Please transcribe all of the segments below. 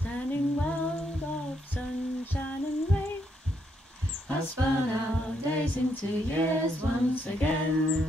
Standing world of sunshine and rain has spun our days into years once again.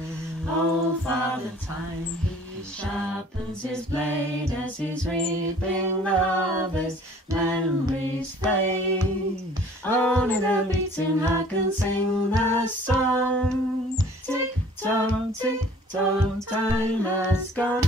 Oh, Father Time, he sharpens his blade as he's reaping the harvest. Memories fade. On in a beating heart can sing the song. Tick-tock, tick-tock, time has gone.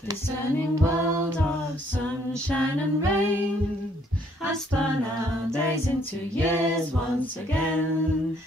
This turning world of sunshine and rain has spun our days into years once again.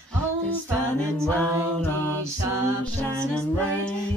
This turning world of sunshine and rain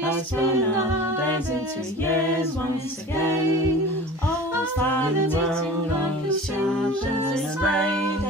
has spun our days into years once again. Oh, Father, world of sunshine and rain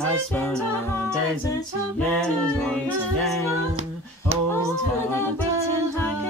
has spun our days into years once again. Oh, Father,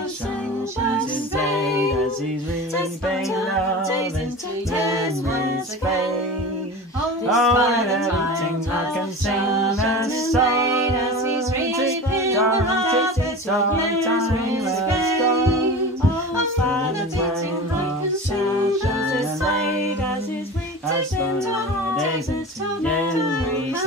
sunshine blade as he's reaping love into years once again. Oh, and everything I can sing the song as he's reaping the harvest of years once again. Oh, Father, beating I can sing the blade as he's reaping the harvest of years once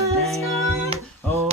again. Oh,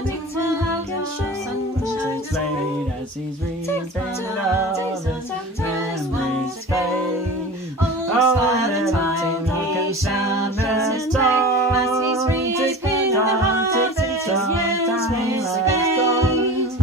Father, sunshine blade as he's reaping love and memories fade. Oh, and everything he can sound the song as he's reaping the harvest of years once again. Oh,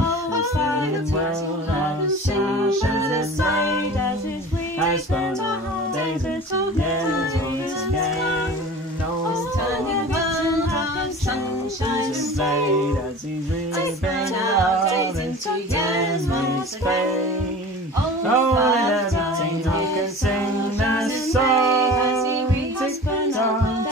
Father, world of sunshine blade as he's reaping the harvest of years once again. Oh, Father, world of sunshine blade as he's reaping love into years once again. Oh, and everything I can sing the song.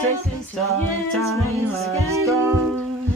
Tick-tock, tick-tock, time has gone.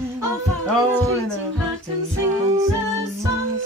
Oh, and everything I can sing the song.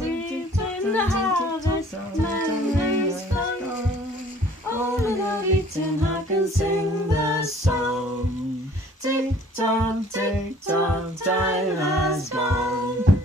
Reaping the harvest, memories gone. Oh, and everything I can sing the song. Tick-tock, tick-tock, time has gone.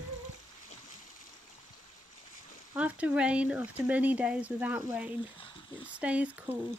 After rain, after many days without rain, it stays cool,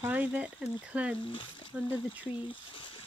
private and cleansed under the trees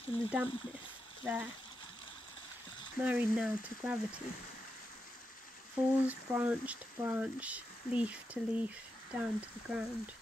and the dampness there, married now to gravity, falls branch to branch, leaf to leaf, down to the ground,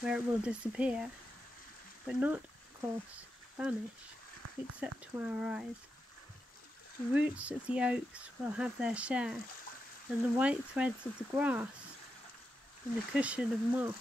where it will disappear, but not, of course, vanish, except to our eyes. The roots of the oaks will have their share, and the white threads of the grass, and the cushion of moss.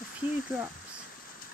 A few drops,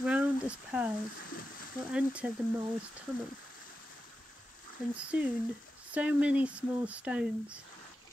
round as pearls, will enter the mole's tunnel, and soon so many small stones,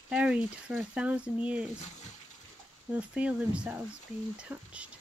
buried for 1,000 years, will feel themselves being touched.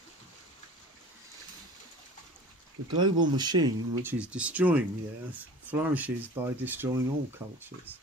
The global machine, which is destroying the earth, flourishes by destroying all cultures,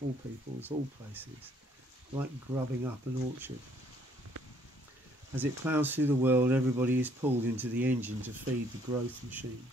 all peoples, all places, like grubbing up an orchard. As it ploughs through the world, everybody is pulled into the engine to feed the growth machine.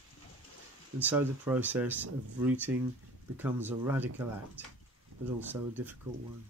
And so the process of rooting becomes a radical act, but also a difficult one.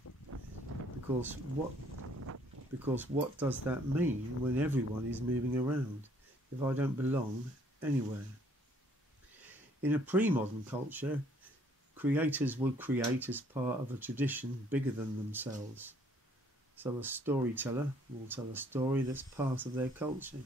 Because what does that mean when everyone is moving around, if I don't belong anywhere? In a pre-modern culture, creators would create as part of a tradition bigger than themselves. So a storyteller will tell a story that's part of their culture.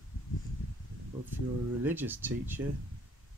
But if you're a religious teacher,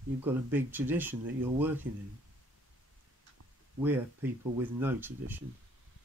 you've got a big tradition that you're working in. We're people with no tradition,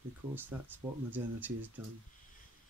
because that's what modernity has done.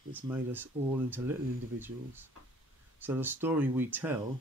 It's made us all into little individuals. So the story we tell,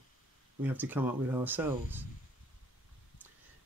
we have to come up with ourselves.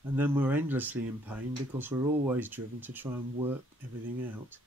And then we're endlessly in pain because we're always driven to try and work everything out.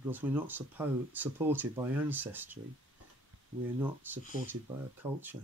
Because we're not supported by ancestry. We're not supported by a culture.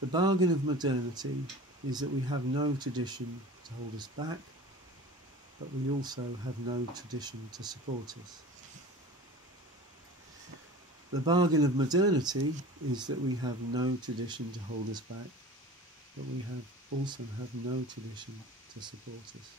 The bargain of modernity is that we have no tradition to hold us back, but we also have no tradition to support us. The bargain of modernity is that we have no tradition to hold us back, but we also have no tradition to support us.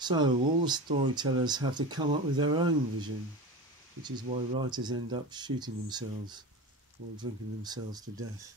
So all the storytellers have to come up with their own vision, which is why writers end up shooting themselves or drinking themselves to death.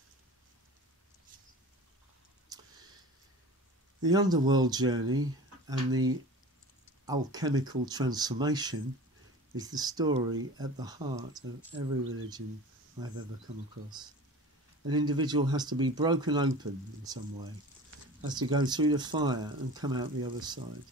The underworld journey and the alchemical transformation is the story at the heart of every religion I've ever come across. An individual has to be broken open in some way, has to go through the fire and come out the other side.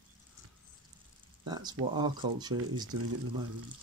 That's what our culture is doing at the moment.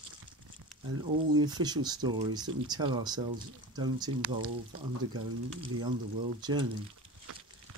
And all the official stories that we tell ourselves don't involve undergoing the underworld journey.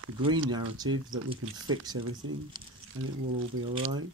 The green narrative that we can fix everything and it will all be alright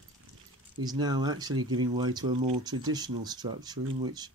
is now actually giving way to a more traditional structure in which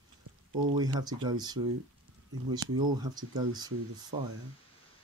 we all have to go through the fire,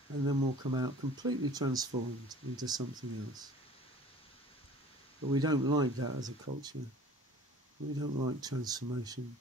and then we'll come out completely transformed into something else. But we don't like that as a culture. We don't like transformation.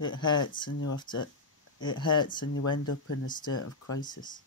It hurts and you end up in a state of crisis.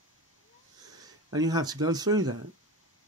And you have to go through that.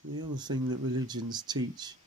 The other thing that religions teach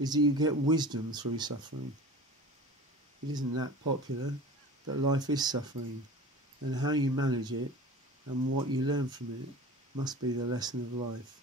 is that you get wisdom through suffering. It isn't that popular, but life is suffering, and how you manage it and what you learn from it must be the lesson of life.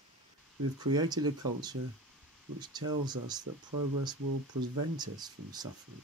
We've created a culture which tells us that progress will prevent us from suffering.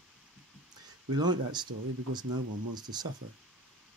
We like that story because no one wants to suffer,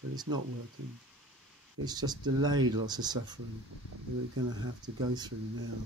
but it's not working. It's just delayed lots of suffering that we're going to have to go through now.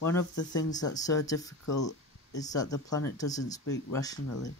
One of the things that's so difficult is that the planet doesn't speak rationally,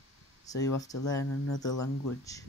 so you have to learn another language.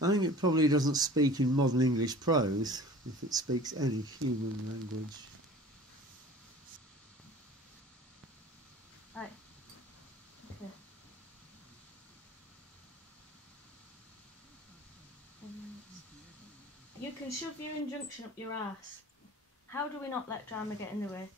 I think it probably doesn't speak in modern English prose if it speaks any human language. Right. Okay. You can shove your injunction up your arse. How do we not let drama get in the way?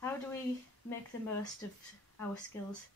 How do we make the most of our skills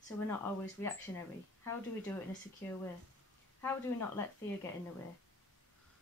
so we're not always reactionary? How do we do it in a secure way? How do we not let fear get in the way?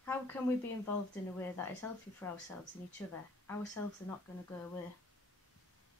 How can we be involved in a way that is healthy for ourselves and each other? Ourselves are not going to go away.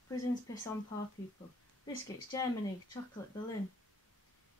Prisons piss on poor people. Biscuits, Germany, chocolate, Berlin.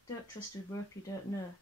Don't trust a rope you don't know.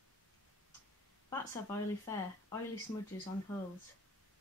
Bats have oily fur, oily smudges on holes.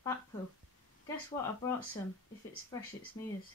Bat poo. Guess what? I brought some. If it's fresh, it smears.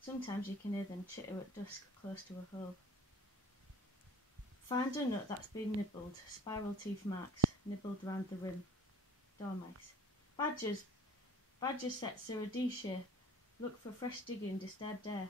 Sometimes you can hear them chitter at dusk close to a hole. Find a nut that's been nibbled. Spiral teeth marks, nibbled round the rim. Dormice. Badgers. Badger sets are a D shape. Look for fresh digging, disturbed air.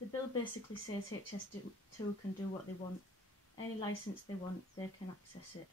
The bill basically says HS2 can do what they want. Any licence they want, they can access it.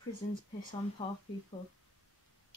Prisons piss on poor people.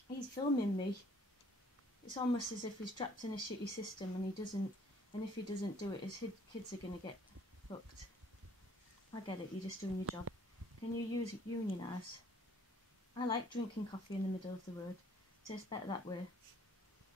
He's filming me. It's almost as if he's trapped in a shitty system and if he doesn't do it, his kids are going to get fucked. I get it, you're just doing your job. Can you unionise? I like drinking coffee in the middle of the road. Tastes better that way.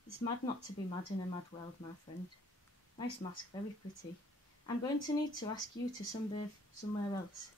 It's mad not to be mad in a mad world, my friend. Nice mask, very pretty. I'm going to need to ask you to sunbathe somewhere else.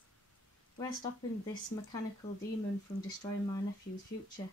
We're stopping this mechanical demon from destroying my nephew's future.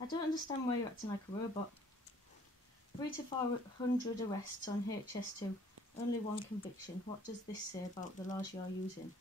I don't understand why you're acting like a robot. 300 to 400 arrests on HS2, only one conviction. What does this say about the laws you're using?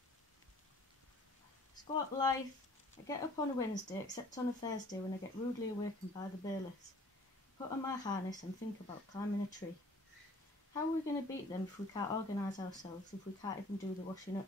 Squat life. I get up on a Wednesday, except on a Thursday when I get rudely awakened by the bailiffs. Put on my harness and think about climbing a tree. How are we going to beat them if we can't organise ourselves, if we can't even do the washing up?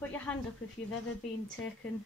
Put your hand up if you've ever taken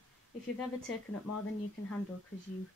up more than you can handle because you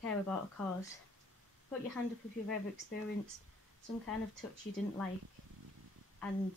care about a cause. Put your hand up if you've ever experienced some kind of touch you didn't like and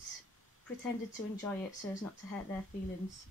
pretended to enjoy it so as not to hurt their feelings.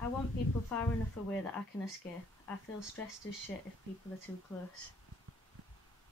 I want people far enough away that I can escape. I feel stressed as shit if people are too close.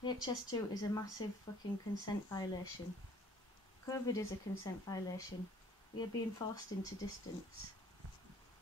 HS2 is a massive fucking consent violation. COVID is a consent violation. We are being forced into distance.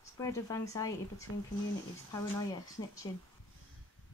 Spread of anxiety between communities, paranoia, snitching.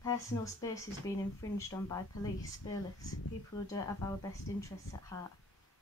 Personal space is being infringed on by police, bailiffs, people who don't have our best interests at heart.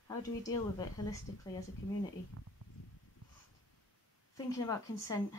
How do we deal with it holistically as a community? Thinking about consent.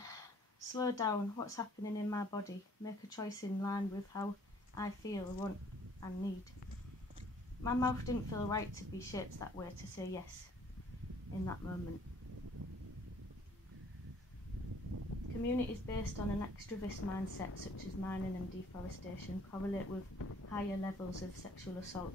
Slow down. What's happening in my body? Make a choice in line with how I feel, want and need. My mouth didn't feel right to be shaped that way, to say yes in that moment. Communities based on an extravist mindset, such as mining and deforestation, correlate with higher levels of sexual assault.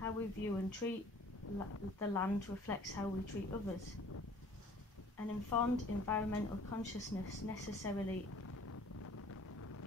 How we view and treat the land reflects how we treat others. An informed environmental consciousness necessarily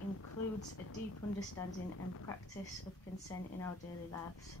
includes a deep understanding and practice of consent in our daily lives.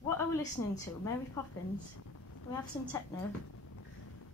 What are we listening to? Mary Poppins? We have some techno.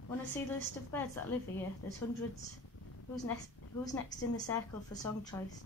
Want to see the list of birds that live here? There's hundreds. Who's next in the circle for song choice?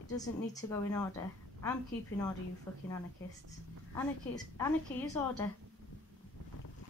It doesn't need to go in order. I'm keeping order, you fucking anarchists. Anarchy is order.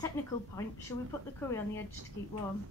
Technical point, should we put the curry on the edge to keep warm?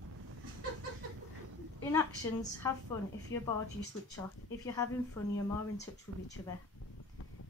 In actions, have fun. If you're bored, you switch off. If you're having fun, you're more in touch with each other.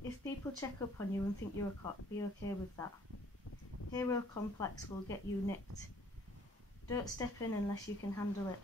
If people check up on you and think you're a cop, be okay with that. Hero complex will get you nicked. Don't step in unless you can handle it.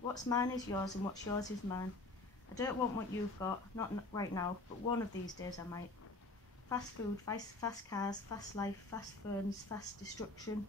What's mine is yours and what's yours is mine. I don't want what you've got, not right now, but one of these days I might. Fast food, fast cars, fast life, fast phones, fast destruction.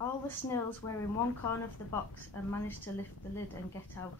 All the snails were in one corner of the box and managed to lift the lid and get out.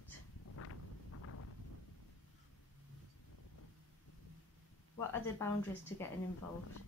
What are the boundaries to getting involved?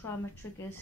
Trauma triggers.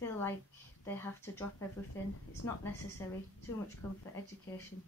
Feel like they have to drop everything. It's not necessary. Too much comfort, education.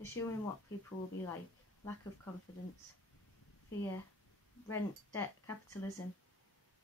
Assuming what people will be like. Lack of confidence. Fear. Rent, debt, capitalism.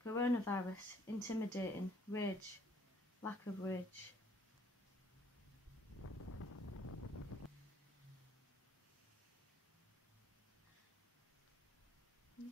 Coronavirus. Intimidating. Rage. Lack of rage. I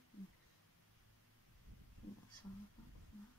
think that's all about that.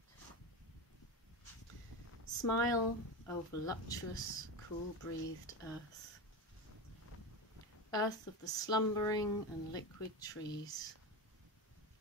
Smile over voluptuous, cool-breathed earth. Earth of the slumbering and liquid trees.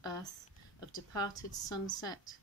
Earth of departed sunset.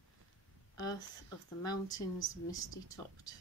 Earth of the mountains misty-topped.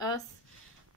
Earth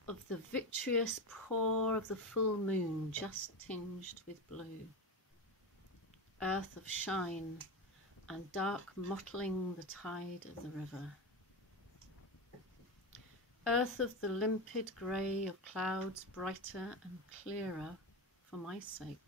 of the vitreous pour of the full moon just tinged with blue. Earth of shine and dark mottling the tide of the river. Earth of the limpid grey of clouds brighter and clearer for my sake.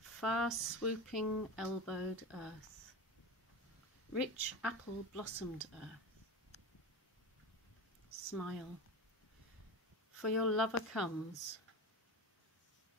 Far swooping elbowed earth. Rich apple blossomed earth. Smile, for your lover comes.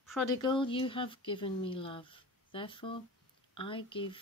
Prodigal, you have given me love, therefore I give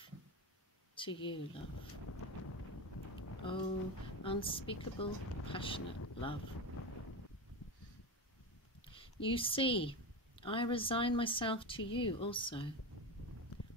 to you love. Oh, unspeakable, passionate love. You see, I resign myself to you also.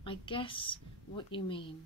I guess what you mean.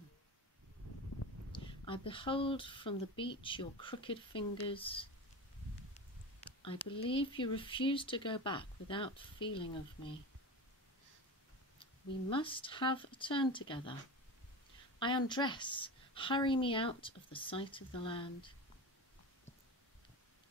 I behold from the beach your crooked fingers. I believe you refuse to go back without feeling of me. We must have a turn together. I undress, hurry me out of the sight of the land.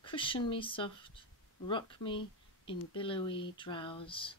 Cushion me soft, rock me in billowy drowse.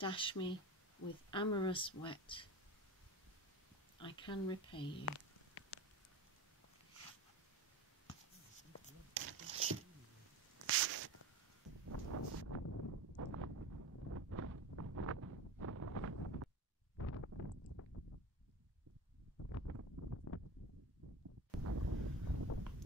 Dash me with amorous wet. I can repay you.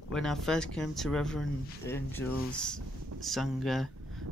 When I first came to Reverend Angel's Sangha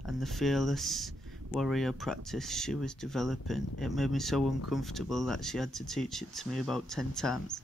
and the fearless warrior practice she was developing, it made me so uncomfortable that she had to teach it to me about 10 times.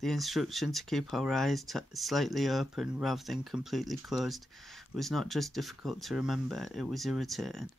The instruction to keep our eyes slightly open rather than completely closed was not just difficult to remember, it was irritating.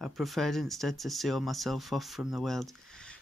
I preferred instead to seal myself off from the world,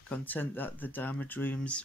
content that the Dharma dreams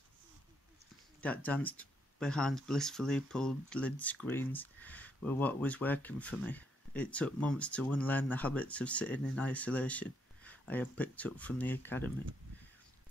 that danced behind blissfully pulled lid screens were what was working for me. It took months to unlearn the habits of sitting in isolation I had picked up from the academy.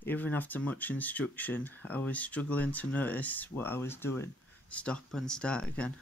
Even after much instruction, I was struggling to notice what I was doing, stop and start again.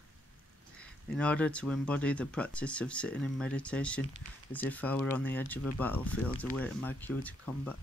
In order to embody the practice of sitting in meditation as if I were on the edge of a battlefield awaiting my cue to combat,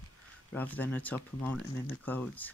rather than atop a mountain in the clouds,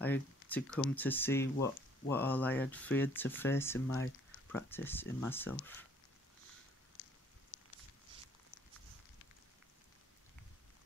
I had to come to see what all I had feared to face in my practice, in myself.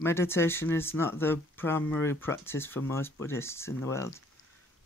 Meditation is not the primary practice for most Buddhists in the world.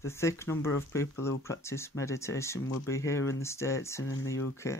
The thick number of people who practice meditation will be here in the States and in the UK.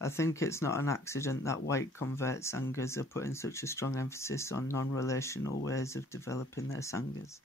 I think it's not an accident that white convert sanghas are putting such a strong emphasis on non-relational ways of developing their sanghas.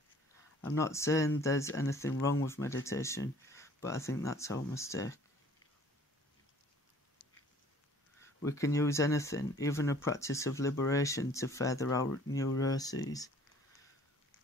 I'm not saying there's anything wrong with meditation, but I think that's our mistake. We can use anything, even a practice of liberation, to further our neuroses.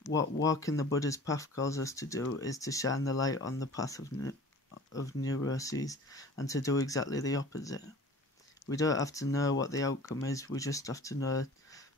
What walking the Buddha's path calls us to do is to shine the light on the path of neuroses and to do exactly the opposite. We don't have to know what the outcome is, we just have to know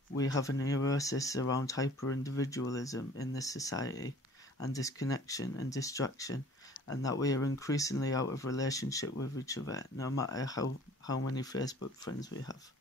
we have a neurosis around hyper-individualism in this society and disconnection and distraction, and that we are increasingly out of relationship with each other, no matter how many Facebook friends we have.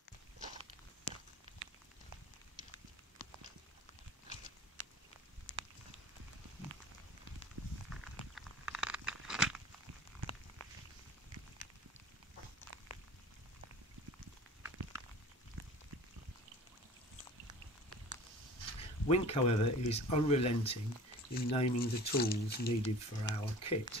Wink, however, is unrelenting in naming the tools needed for our kit.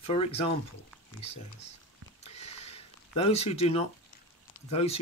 For example, he says, those who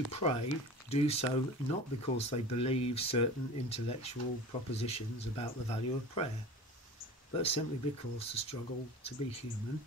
pray do so not because they believe certain intellectual propositions about the value of prayer, but simply because the struggle to be human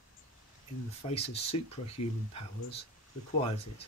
in the face of suprahuman powers requires it.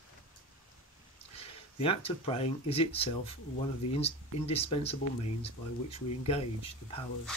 The act of praying is itself one of the indispensable means by which we engage the powers.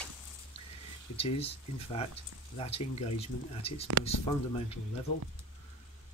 It is, in fact, that engagement at its most fundamental level,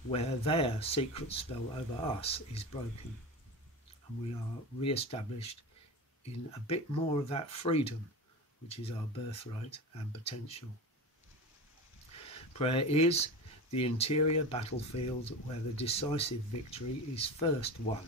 where their secret spell over us is broken, and we are re-established in a bit more of that freedom which is our birthright and potential. Prayer is the interior battlefield where the decisive victory is first won,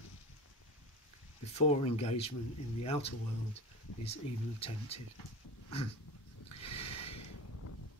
before engagement in the outer world is even attempted.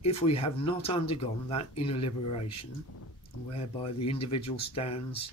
If we have not undergone that inner liberation, whereby the individual strands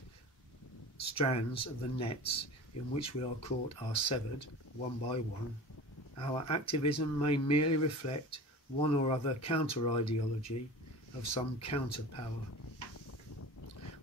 of the nets in which we are caught are severed one by one, our activism may merely reflect one or other counter-ideology of some counter-power.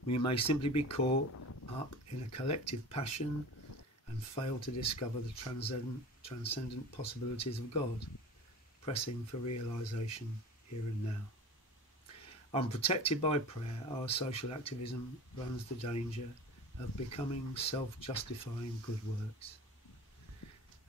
We may simply be caught up in a collective passion and fail to discover the transcendent possibilities of God, pressing for realisation here and now. Unprotected by prayer, our social activism runs the danger of becoming self-justifying good works.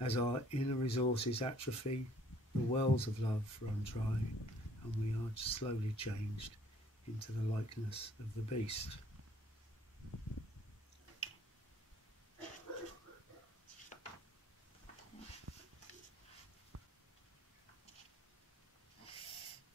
As our inner resources atrophy, the wells of love run dry, and we are slowly changed into the likeness of the beast.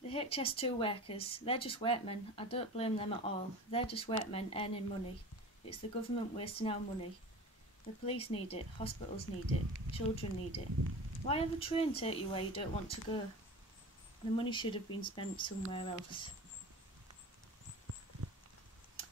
The HS2 workers, they're just workmen. I don't blame them at all. They're just workmen earning money. It's the government wasting our money. The police need it, hospitals need it, children need it. Why have a train take you where you don't want to go? The money should have been spent somewhere else.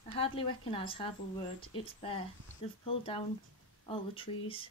I hardly recognise Harville Road. It's bare. They've pulled down all the trees.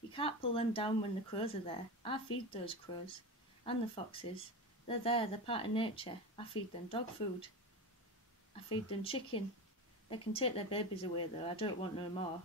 You can't pull them down when the crows are there. I feed those crows. And the foxes. They're there, they're part of nature. I feed them dog food. I feed them chicken. They can take their babies away though, I don't want no more.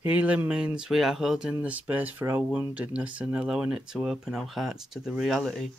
Healing means we are holding the space for our woundedness and allowing it to open our hearts to the reality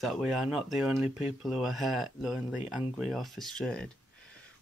that we are not the only people who are hurt, lonely, angry or frustrated.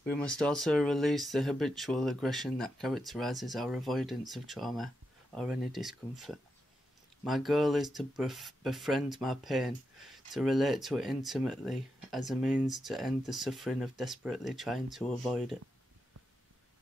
We must also release the habitual aggression that characterises our avoidance of trauma or any discomfort. My goal is to befriend my pain, to relate to it intimately as a means to end the suffering of desperately trying to avoid it.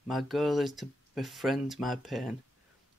My goal is to befriend my pain,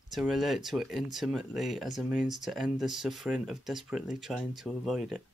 to relate to it intimately as a means to end the suffering of desperately trying to avoid it.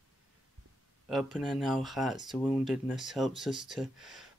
Opening our hearts to woundedness helps us to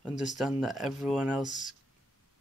understand that everyone else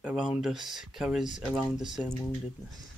around us carries around the same woundedness.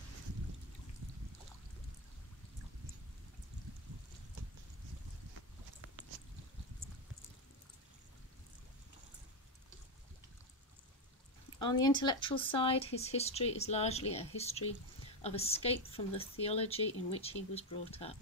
On the intellectual side, his history is largely a history of escape from the theology in which he was brought up.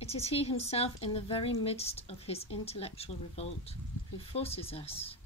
It is he himself, in the very midst of his intellectual revolt, who forces us,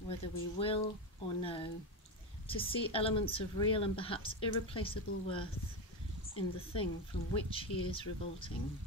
whether we will or no, to see elements of real and perhaps irreplaceable worth in the thing from which he is revolting.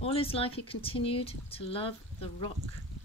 All his life he continued to love the rock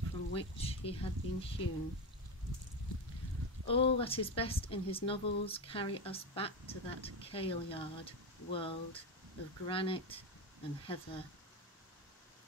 from which he had been hewn. All that is best in his novels carry us back to that kale-yard world of granite and heather,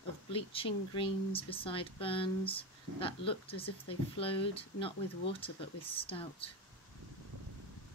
of bleaching greens beside burns that looked as if they flowed not with water but with stout,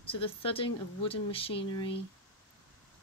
to the thudding of wooden machinery,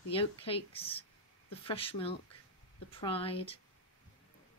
the oatcakes, the fresh milk, the pride,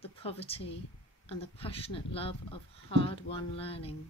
the poverty, and the passionate love of hard-won learning.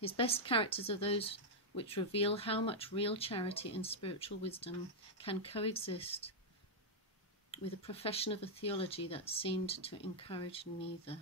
His best characters are those which reveal how much real charity and spiritual wisdom can coexist with a profession of a theology that seemed to encourage neither.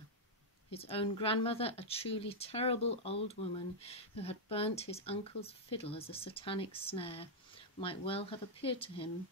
His own grandmother, a truly terrible old woman who had burnt his uncle's fiddle as a satanic snare, might well have appeared to him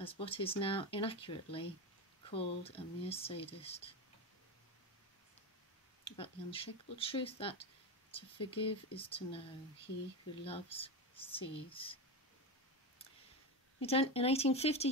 as what is now inaccurately called a mere sadist. About the unshakable truth that to forgive is to know, he who loves sees. In 1850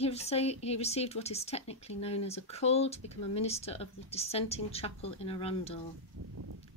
he received what is technically known as a call to become a minister of the dissenting chapel in Arundel.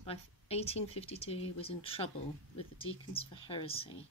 By 1852 he was in trouble with the deacons for heresy.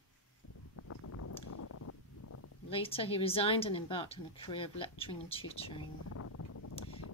Later he resigned and embarked on a career of lecturing and tutoring.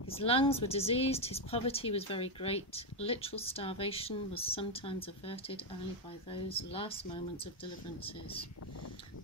His lungs were diseased, his poverty was very great, literal starvation was sometimes averted only by those last moments of deliverances,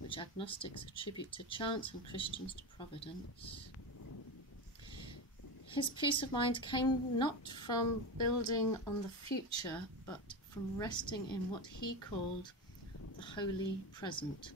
which agnostics attribute to chance and Christians to providence. His peace of mind came not from building on the future, but from resting in what he called the holy present.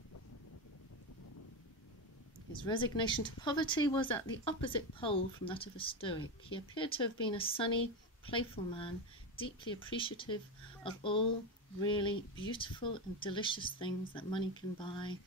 His resignation to poverty was at the opposite pole from that of a Stoic. He appeared to have been a sunny, playful man, deeply appreciative of all really beautiful and delicious things that money can buy,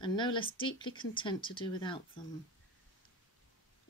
and no less deeply content to do without them.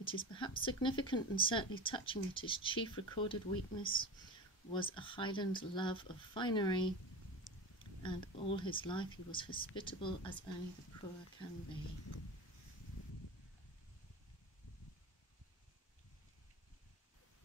It is perhaps significant and certainly touching that his chief recorded weakness was a Highland love of finery, and all his life he was hospitable as only the poor can be.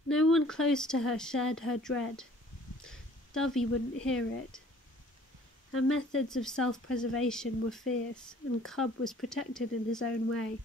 No one close to her shared her dread. Dovey wouldn't hear it. Her methods of self-preservation were fierce, and Cub was protected in his own way,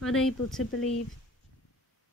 unable to believe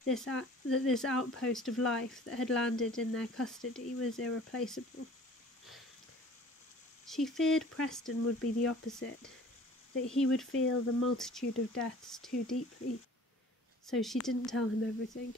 that this outpost of life that had landed in their custody was irreplaceable. She feared Preston would be the opposite, that he would feel the multitude of deaths too deeply, so she didn't tell him everything.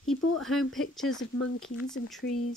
He brought home pictures of monkeys and tree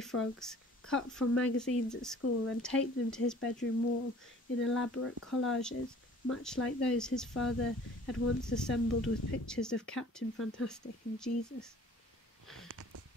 frogs cut from magazines at school and taped them to his bedroom wall in elaborate collages, much like those his father had once assembled with pictures of Captain Fantastic and Jesus.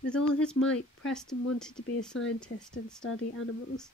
With all his might, Preston wanted to be a scientist and study animals.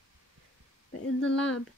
But in the lab,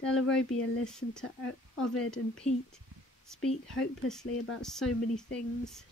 Delarobia listened to Ovid and Pete speak hopelessly about so many things.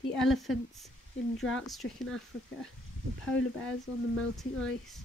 The elephants in drought-stricken Africa, the polar bears on the melting ice,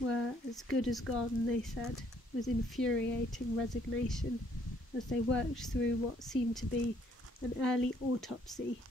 were as good as gone, they said, with infuriating resignation. as they worked through what seemed to be an early autopsy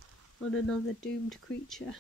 on another doomed creature.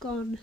Gone,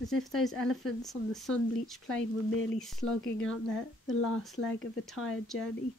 as if those elephants on the sun-bleached plain were merely slogging out the last leg of a tired journey.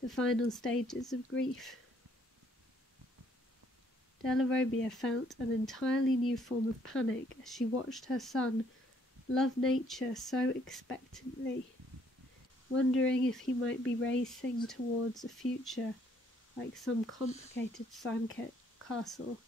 The final stages of grief. Della Robbia felt an entirely new form of panic as she watched her son love nature so expectantly, wondering if he might be racing towards a future like some complicated sandcastle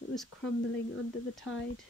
that was crumbling under the tide.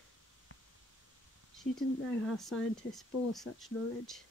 She didn't know how scientists bore such knowledge.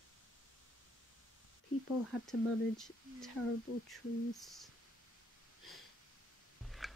People had to manage terrible truths.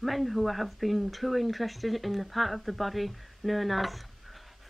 Men who have been too interested in the part of the body known as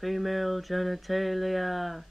female genitalia.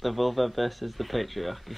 The vulva versus the patriarchy.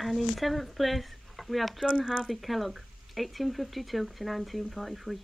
And in 7th place, we have John Harvey Kellogg, 1852 to 1943.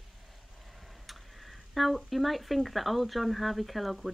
Now, you might think that all John Harvey Kellogg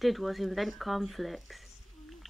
did was invent cornflakes,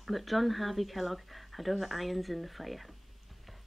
but John Harvey Kellogg had other irons in the fire.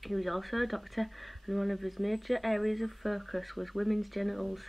He was also a doctor, and one of his major areas of focus was women's genitals,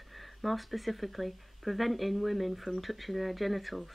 more specifically, preventing women from touching their genitals.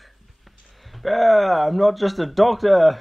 I'm not just a doctor,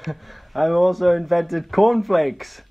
I've also invented cornflakes.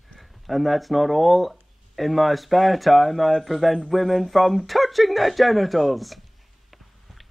And that's not all. In my spare time, I prevent women from touching their genitals.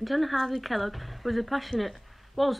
John Harvey Kellogg was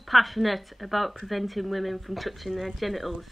passionate about preventing women from touching their genitals.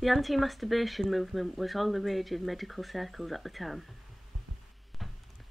The anti-masturbation movement was all the rage in medical circles at the time.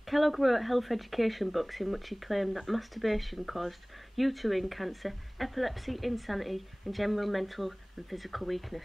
Kellogg wrote health education books in which he claimed that masturbation caused uterine cancer, epilepsy, insanity, and general mental and physical weakness.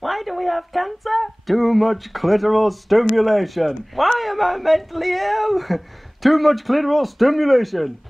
Why do we have cancer? Too much clitoral stimulation. Why am I mentally ill? Too much clitoral stimulation.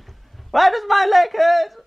Why does my leg hurt?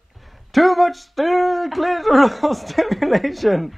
Too much clitoral stimulation.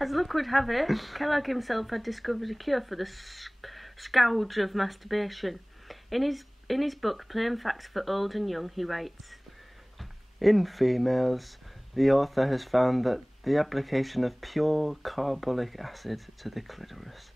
As luck would have it, Kellogg himself had discovered a cure for the scourge of masturbation. In his book, Plain Facts for Old and Young, he writes, In females, the author has found that the application of pure carbolic acid to the clitoris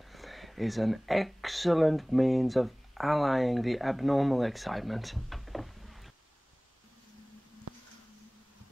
is an excellent means of allaying the abnormal excitement.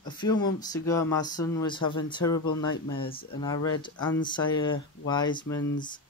A few months ago, my son was having terrible nightmares, and I read Anne Sayer Wiseman's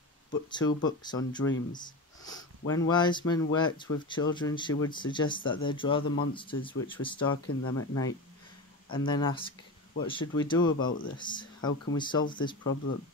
2 books on dreams. When Wiseman worked with children, she would suggest that they draw the monsters which were stalking them at night, and then ask, what should we do about this? How can we solve this problem?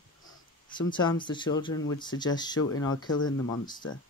Sometimes the children would suggest shooting or killing the monster.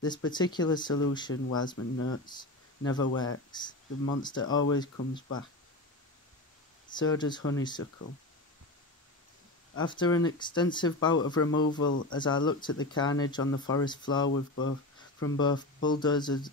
This particular solution, Wiseman notes, never works. The monster always comes back. So does Honeysuckle. After an extensive bout of removal, as I looked at the carnage on the forest floor from both bulldozers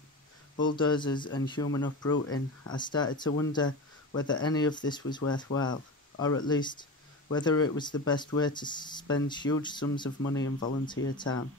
and human uprooting, I started to wonder whether any of this was worthwhile, or at least whether it was the best way to spend huge sums of money and volunteer time.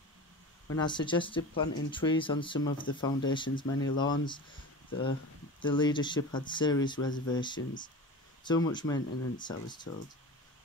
When I suggested planting trees on some of the Foundation's many lawns, the leadership had serious reservations. Too much maintenance, I was told.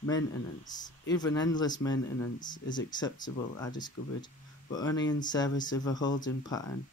Maintenance, even endless maintenance, is acceptable, I discovered, but only in service of a holding pattern,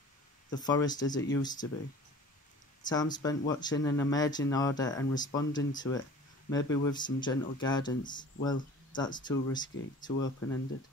the forest as it used to be. Time spent watching an emerging order and responding to it, maybe with some gentle guidance, well, that's too risky, too open-ended.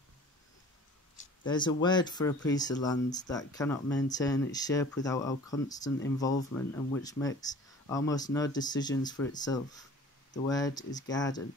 There's a word for a piece of land that cannot maintain its shape without our constant involvement and which makes almost no decisions for itself. The word is garden.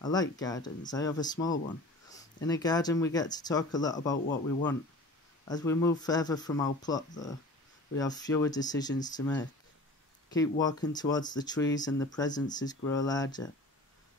I like gardens. I have a small one. In a garden we get to talk a lot about what we want. As we move further from our plot, though, we have fewer decisions to make. Keep walking towards the trees and the presences grow larger.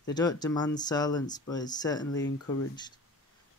They don't demand silence, but it's certainly encouraged.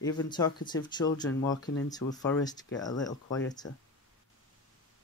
Even talkative children walking into a forest get a little quieter.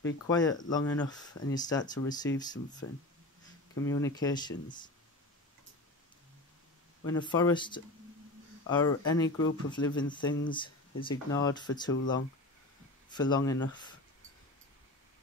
Be quiet long enough and you start to receive something. Communications. When a forest or any group of living things is ignored for long enough,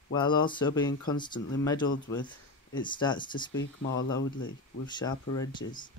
while also being constantly meddled with, it starts to speak more loudly, with sharper edges.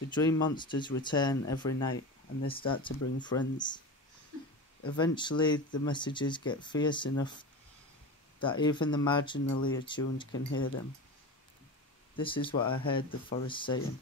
The dream monsters return every night, and they start to bring friends. Eventually, the messages get fierce enough that even the marginally attuned can hear them. This is what I heard the forest saying.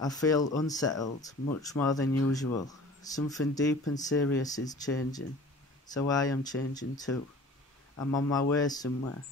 I feel unsettled, much more than usual. Something deep and serious is changing, so I am changing too. I'm on my way somewhere,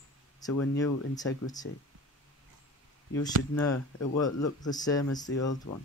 to a new integrity. You should know, it won't look the same as the old one.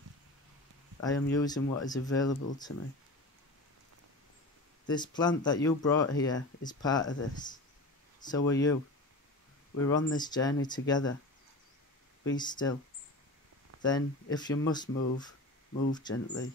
I am using what is available to me. This plant that you brought here is part of this. So are you. We're on this journey together. Be still. Then, if you must move, move gently.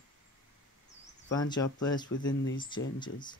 Find your place within these changes.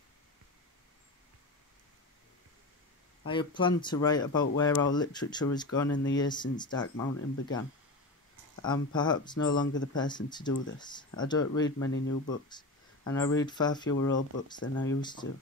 I had planned to write about where our literature has gone in the years since Dark Mountain began. I'm perhaps no longer the person to do this. I don't read many new books, and I read far fewer old books than I used to.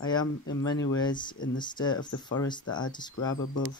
I am, in many ways, in the state of the forest that I describe above,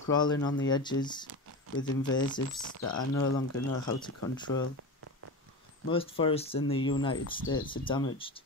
crawling on the edges with invasives that I no longer know how to control. Most forests in the United States are damaged.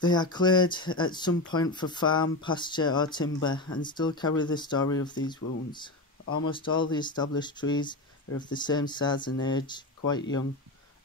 They are cleared at some point for farm, pasture or timber and still carry the story of these wounds. Almost all the established trees are of the same size and age, quite young,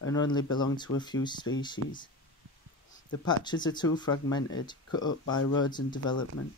and only belong to a few species. The patches are too fragmented, cut up by roads and development.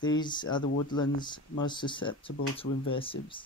These are the woodlands most susceptible to invasives.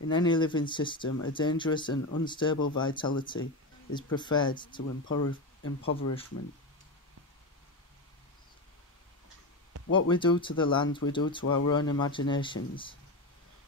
In any living system, a dangerous and unstable vitality is preferred to impoverishment. What we do to the land, we do to our own imaginations.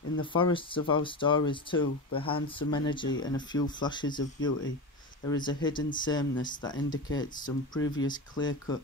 In the forests of our stories too, behind some energy and a few flashes of beauty, there is a hidden sameness that indicates some previous clear-cut,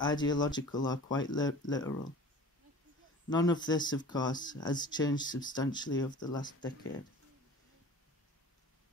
ideological or quite literal. None of this, of course, has changed substantially over the last decade.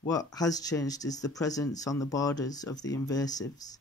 What has changed is the presence on the borders of the invasives.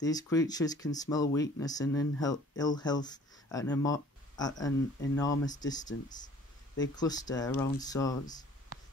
These creatures can smell weakness and ill health at an enormous distance. They cluster around sores.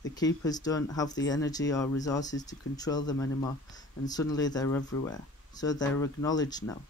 The keepers don't have the energy or resources to control them anymore, and suddenly they're everywhere. So they're acknowledged now,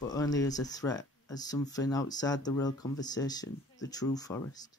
but only as a threat, as something outside the real conversation, the true forest.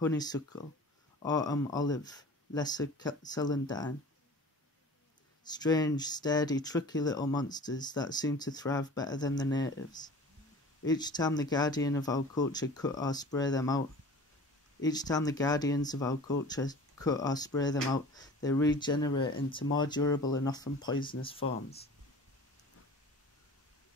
Honeysuckle, autumn olive, lesser celandine. Strange, sturdy, tricky little monsters that seem to thrive better than the natives. Each time the guardian of our culture cut or spray them out, they regenerate into more durable and often poisonous forms.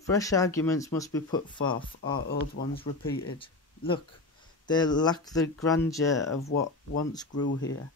Fresh arguments must be put forth, or old ones repeated. Look, they lack the grandeur of what once grew here.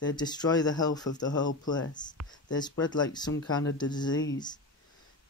They destroy the health of the whole place. They spread like some kind of disease.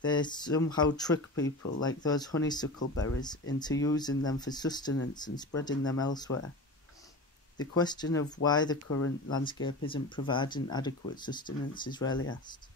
They somehow trick people, like those honeysuckle berries, into using them for sustenance and spreading them elsewhere. The question of why the current landscape isn't providing adequate sustenance is rarely asked.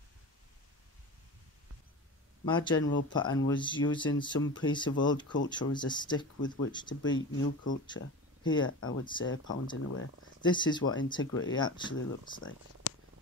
My general pattern was using some piece of old culture as a stick with which to beat new culture. Here, I would say, pounding away. This is what integrity actually looks like.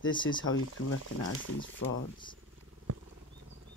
This is how you can recognise these frauds.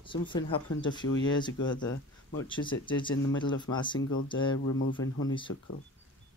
Something happened a few years ago though, much as it did in the middle of my single day removing honeysuckle.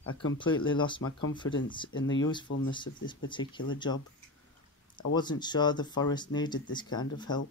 I completely lost my confidence in the usefulness of this particular job. I wasn't sure the forest needed this kind of help.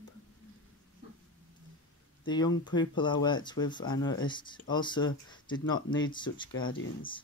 The young people I worked with, I noticed, also did not need such guardians.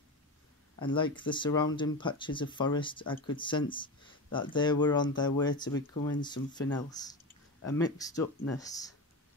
And like the surrounding patches of forest, I could sense that they were on their way to becoming something else. A mixed-upness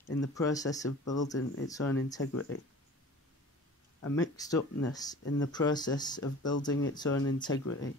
in the process of building its own integrity. A mixed-upness in the process of building its own integrity.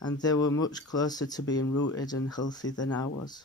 And they were much closer to being rooted and healthy than I was.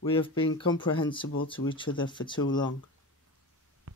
We have been comprehensible to each other for too long.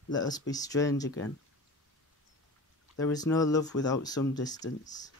Let us be strange again. There is no love without some distance.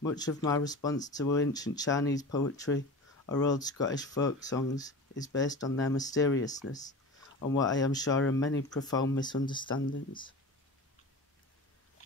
Much of my response to ancient Chinese poetry or old Scottish folk songs is based on their mysteriousness, on what I am sure are many profound misunderstandings.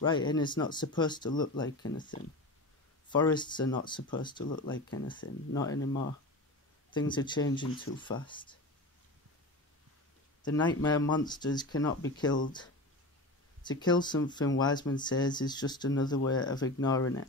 Writing is not supposed to look like anything. Forests are not supposed to look like anything, not anymore. Things are changing too fast. The nightmare monsters cannot be killed. To kill something, Wiseman says, is just another way of ignoring it.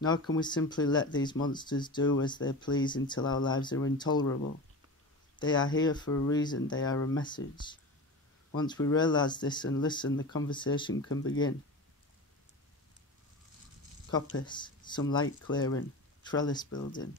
Nor can we simply let these monsters do as they please until our lives are intolerable. They are here for a reason, they are a message. Once we realise this and listen, the conversation can begin. Coppice, some light clearing, trellis building.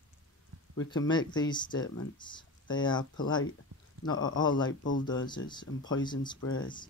We can make these statements. They are polite, not at all like bulldozers and poison sprays.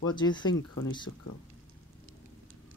What do you think, Honeysuckle?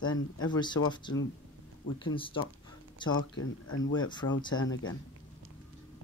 Then, every so often, we can stop talking and wait for our turn again.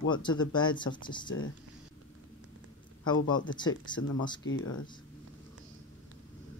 What do the birds have to say? How about the ticks and the mosquitoes?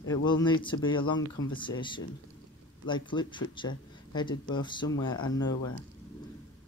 It will need to be a long conversation, like literature, headed both somewhere and nowhere.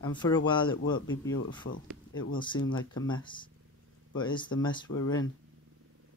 And for a while it won't be beautiful, it will seem like a mess. But it's the mess we're in,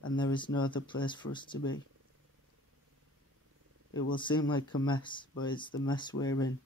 and there is no other place for us to be. It will seem like a mess, but it's the mess we're in,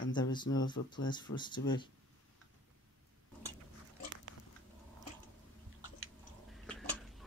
and there is no other place for us to be.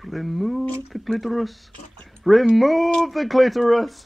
Remove the clitoris. Remove the clitoris.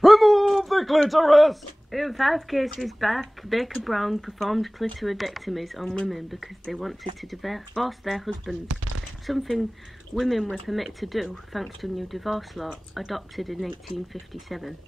Remove the clitoris. In 5 cases back, Baker Brown performed clitoridectomies on women because they wanted to divorce their husbands, something women were permitted to do thanks to a new divorce law adopted in 1857.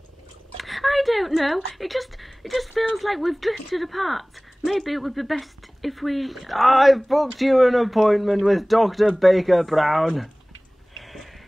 I don't know, it just feels like we've drifted apart. Maybe it would be best if we... I've booked you an appointment with Dr. Baker Brown.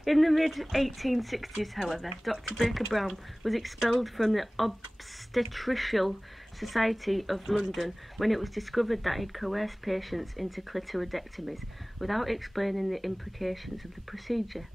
In the mid-1860s, however, Dr. Baker Brown was expelled from the Obstetricial Society of London when it was discovered that he'd coerced patients into clitoridectomies without explaining the implications of the procedure.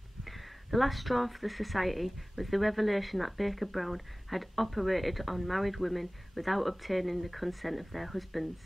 The last straw for the society was the revelation that Baker Brown had operated on married women without obtaining the consent of their husbands.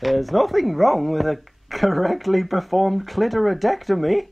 There's nothing wrong with a correctly performed clitoridectomy.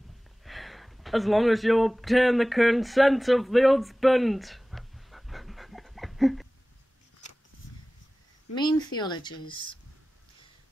As long as you obtain the consent of the husband. Mean theologies.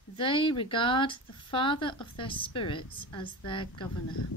They regard the father of their spirits as their governor.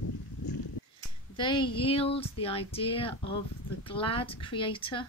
They yield the idea of the glad creator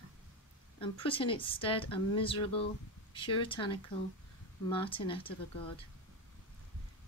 and put in its stead a miserable, puritanical martinet of a god,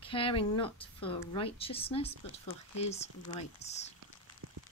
caring not for righteousness but for his rights,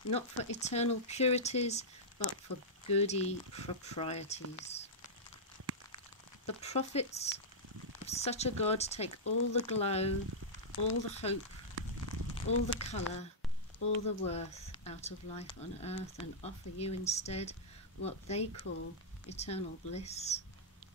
not for eternal purities but for goody proprieties. The prophets of such a God take all the glow, all the hope, all the colour, all the worth out of life on earth and offer you instead what they call eternal bliss,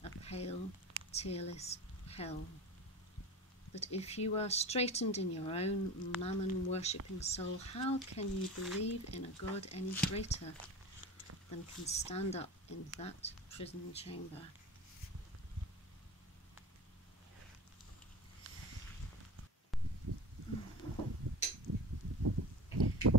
a pale, tearless hell. But if you are straitened in your own mammon-worshipping soul, how can you believe in a God any greater than can stand up in that prison chamber?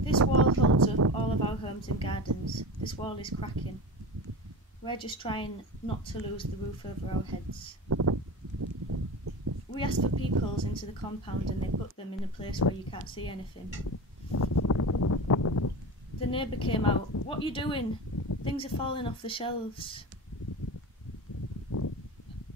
This wall holds up all of our homes and gardens. This wall is cracking. We're just trying not to lose the roof over our heads. We asked for peepholes into the compound and they put them in a place where you can't see anything. The neighbour came out. "What are you doing? Things are falling off the shelves."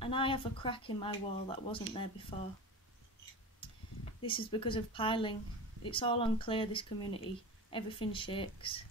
And I have a crack in my wall that wasn't there before. This is because of piling. It's all unclear, this community. Everything shakes.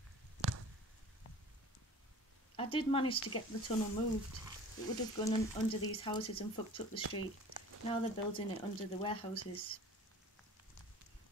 I did manage to get the tunnel moved. It would have gone under these houses and fucked up the street. Now they're building it under the warehouses.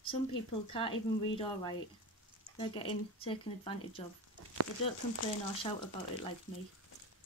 Some people can't even read or write. They're getting taken advantage of. They don't complain or shout about it like me.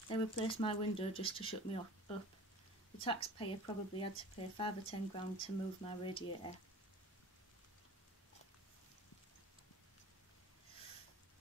They replaced my window just to shut me up. The taxpayer probably had to pay 5 or 10 grand to move my radiator.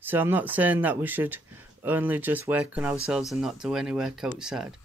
So I'm not saying that we should only just work on ourselves and not do any work outside,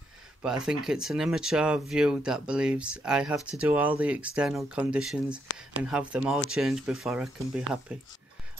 But I think it's an immature view that believes I have to do all the external conditions and have them all change before I can be happy.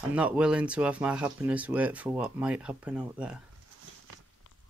I'm not willing to have my happiness wait for what might happen out there.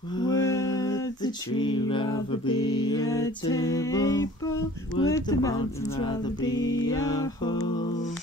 Would the tree rather be a table? Would the mountains rather be a hole?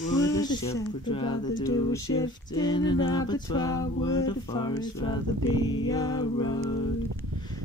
Would a shepherd rather do a shift in an abattoir? Would a forest rather be a road?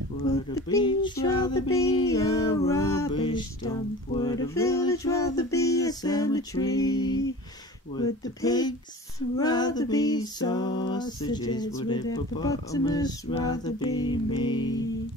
Would a beach rather be a rubbish dump? Would a village rather be a cemetery? Would the pigs rather be sausages? Would a hippopotamus rather be me?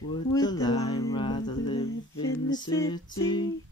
Would the lion rather live in the city?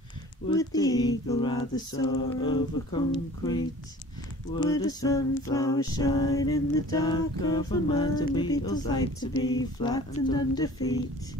Would the eagle rather soar over concrete? Would a sunflower shine in the dark of a mud? And beetles like to be flattened under feet?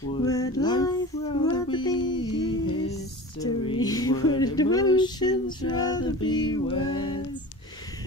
Would life rather be history? Would emotions rather be words?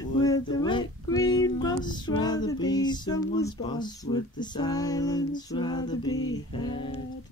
Would the wet green moss rather be someone's boss? Would the silence rather be heard?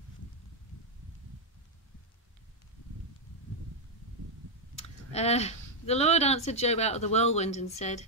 The Lord answered Job out of the whirlwind and said,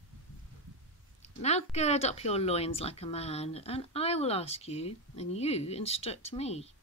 "Now gird up your loins like a man, and I will ask you, and you instruct me.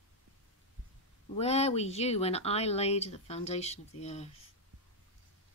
Where were you when I laid the foundation of the earth?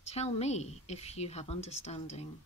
Tell me if you have understanding.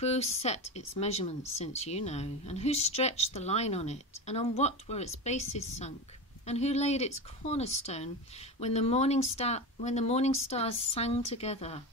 Who set its measurements, since you know, and who stretched the line on it, and on what were its bases sunk? And who laid its cornerstone when the morning stars sang together,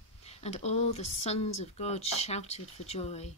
and all the sons of God shouted for joy?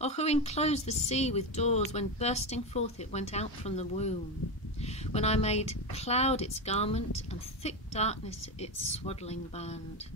Or who enclosed the sea with doors when bursting forth it went out from the womb? When I made cloud its garment and thick darkness its swaddling band?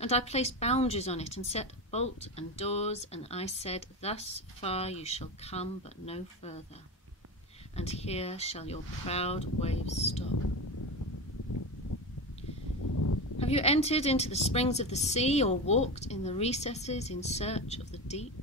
And I placed boundaries on it and set bolt and doors, and I said, thus far you shall come, but no further. And here shall your proud waves stop. Have you entered into the springs of the sea, or walked in the recesses in search of the deep?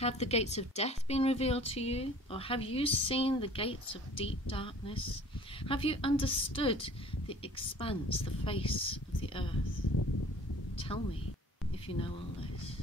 Have the gates of death been revealed to you, or have you seen the gates of deep darkness? Have you understood the expanse, the face of the earth? Tell me if you know all this.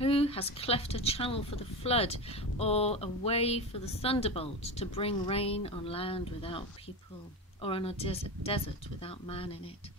Who has cleft a channel for the flood, or a way for the thunderbolt, to bring rain on land without people, or on a desert without man in it,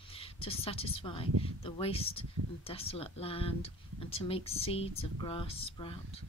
to satisfy the waste and desolate land, and to make seeds of grass sprout?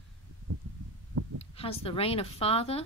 Has the rain a father,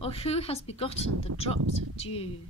or who has begotten the drops of dew?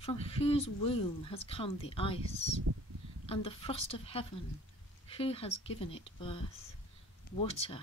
From whose womb has come the ice, and the frost of heaven? Who has given it birth? Water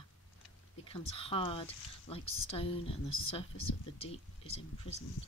becomes hard like stone, and the surface of the deep is imprisoned.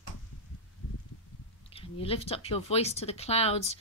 Can you lift up your voice to the clouds,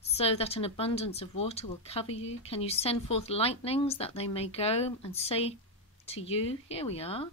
so that an abundance of water will cover you? Can you send forth lightnings, that they may go and say to you, here we are?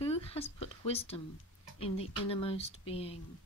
Who has put wisdom in the innermost being,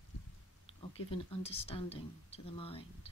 or given understanding to the mind?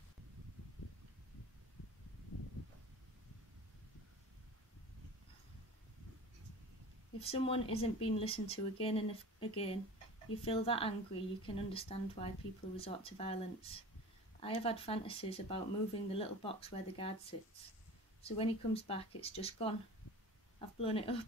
If someone isn't being listened to again and again, you feel that angry, you can understand why people resort to violence. I have had fantasies about moving the little box where the guard sits, so when he comes back it's just gone. I've blown it up.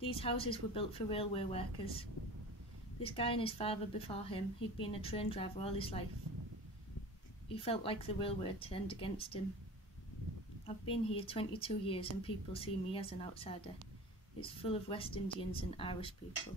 These houses were built for railway workers. This guy and his father before him, he'd been a train driver all his life. He felt like the railway had turned against him. I've been here 22 years and people see me as an outsider. It's full of West Indians and Irish people.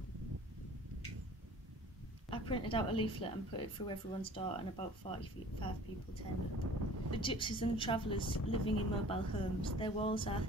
I printed out a leaflet and put it through everyone's door, and about 45 people turned up. The gypsies and travellers living in mobile homes. Their walls are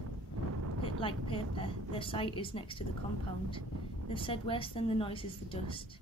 like paper. Their site is next to the compound. They've said worse than the noise is the dust.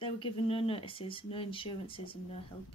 They were given no notices, no insurances and no help.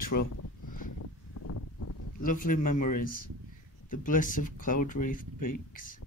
natural. Lovely memories, the bliss of cloud-wreathed peaks,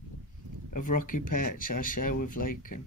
of rocky perch I share with Laken,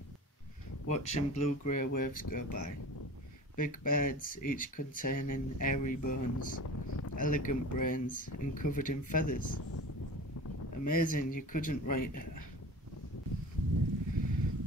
watching blue-grey waves go by. Big birds, each containing airy bones, elegant brains, and covered in feathers. Amazing, you couldn't write it.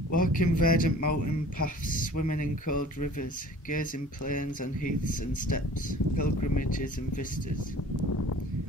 Walking verdant mountain paths, swimming in cold rivers, gazing plains and heaths and steppes, pilgrimages and vistas.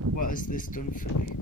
What has this done for me?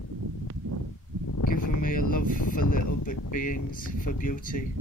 Given me a love for little big beings, for beauty,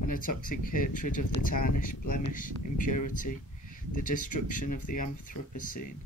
and a toxic hatred of the tarnish, blemish, impurity, the destruction of the Anthropocene.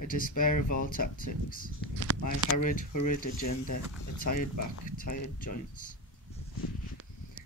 A despair of all tactics, my hurried agenda, a tired back, tired joints.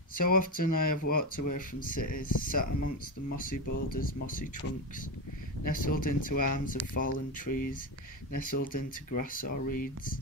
So often I have walked away from cities, sat amongst the mossy boulders, mossy trunks, nestled into arms of fallen trees, nestled into grass or reeds,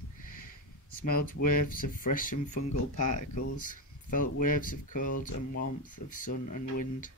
smelled waves of fresh and fungal particles, felt waves of cold and warmth, of sun and wind,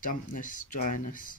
dampness, dryness,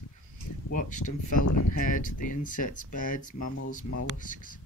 watched and felt and heard the insects, birds, mammals, mollusks,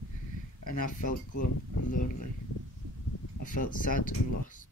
and I felt glum and lonely. I felt sad and lost.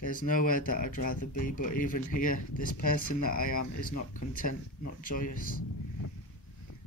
There's nowhere that I'd rather be, but even here, this person that I am is not content, not joyous.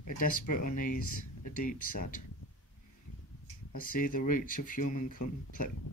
A desperate unease, a deep sad. I see the reach of human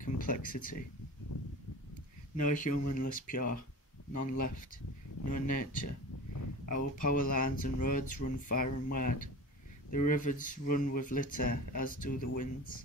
complexity. No human less pure, none left, no nature. Our power lines and roads run far and wide. The rivers run with litter, as do the winds,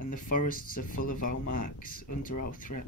and the forests are full of our marks, under our threat.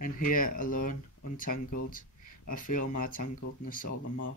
And here, alone, untangled, I feel my tangledness all the more.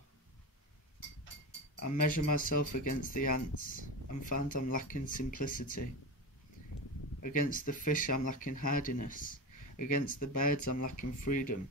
I measure myself against the ants, and find I'm lacking simplicity. Against the fish I'm lacking hardiness. Against the birds I'm lacking freedom.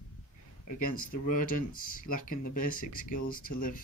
Against the rodents, lacking the basic skills to live.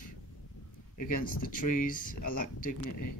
Against the trees, I lack dignity.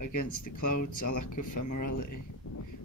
Against the clouds, I lack ephemerality.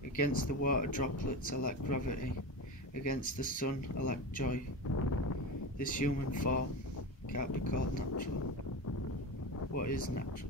Against the water droplets, I lack gravity. Against the sun, I lack joy. This human form can't be called natural. What is natural?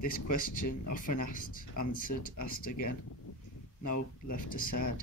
This question, often asked, answered, asked again, now left aside.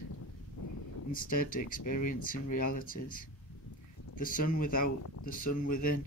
Instead, experiencing realities. The sun without, the sun within.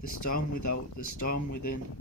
The storm without, the storm within.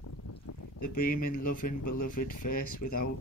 The beaming, loving, beloved face without.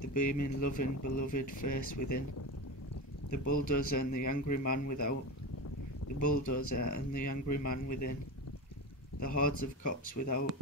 The beaming, loving, beloved face within. The bulldozer and the angry man without. The bulldozer and the angry man within. The hordes of cops without.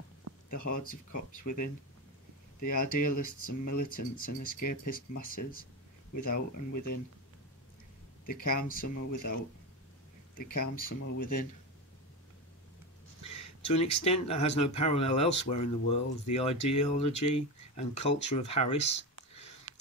The hordes of cops within. The idealists and militants and escapist masses without and within. The calm summer without. The calm summer within. To an extent that has no parallel elsewhere in the world, the ideology and culture of Harris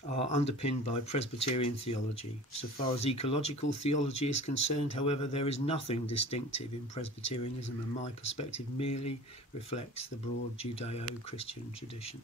are underpinned by Presbyterian theology. So far as ecological theology is concerned, however, there is nothing distinctive in Presbyterianism, and my perspective merely reflects the broad Judeo-Christian tradition.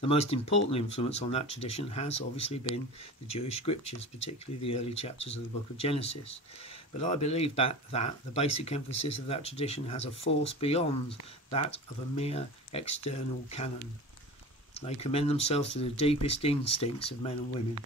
The most important influence on that tradition has obviously been the Jewish scriptures, particularly the early chapters of the book of Genesis. But I believe that the basic emphasis of that tradition has a force beyond that of a mere external canon. They commend themselves to the deepest instincts of men and women.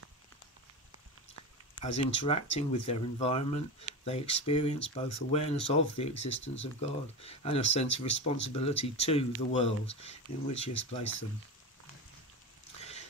As interacting with their environment, they experience both awareness of the existence of God and a sense of responsibility to the world in which He has placed them.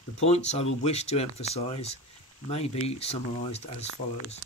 The points I will wish to emphasise may be summarised as follows.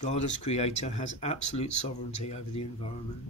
God as Creator has absolute sovereignty over the environment.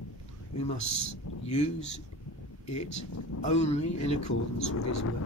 We must use it only in accordance with His will,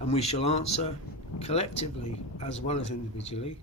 and we shall answer collectively as well as individually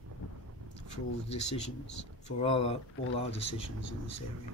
for all decisions, for all our decisions in this area.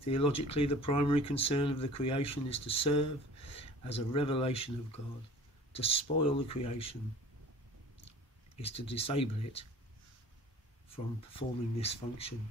Theologically, the primary concern of the creation is to serve as a revelation of God. To spoil the creation is to disable it from performing this function.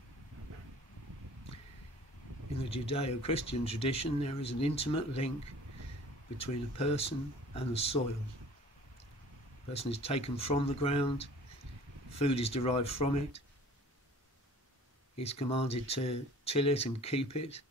In the Judeo-Christian tradition, there is an intimate link between a person and the soil. The person is taken from the ground, food is derived from it, He is commanded to till it and keep it,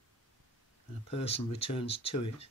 and a person returns to it.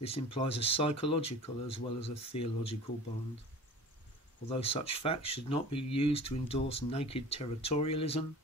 This implies a psychological as well as a theological bond. Although such facts should not be used to endorse naked territorialism,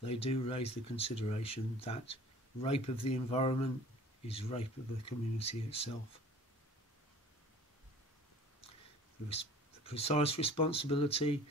they do raise the consideration that rape of the environment is rape of the community itself. The precise responsibility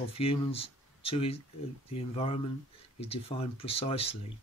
of humans to the environment is defined precisely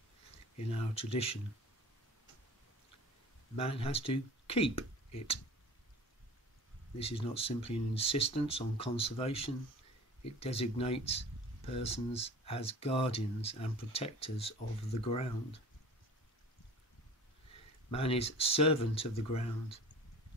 in our tradition. Man has to keep it. This is not simply an insistence on conservation, it designates persons as guardians and protectors of the ground. Man is servant of the ground.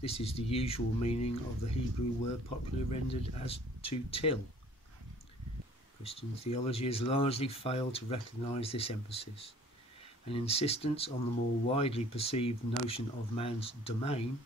This is the usual meaning of the Hebrew word popularly rendered as to till. Christian theology has largely failed to recognise this emphasis. An insistence on the more widely perceived notion of man's domain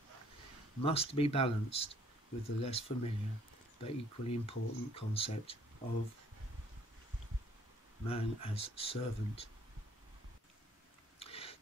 must be balanced with the less familiar but equally important concept of man as servant.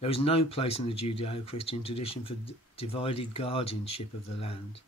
There is no place in the Judeo-Christian tradition for divided guardianship of the land.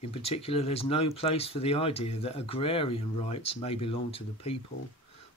In particular, there is no place for the idea that agrarian rights may belong to the people,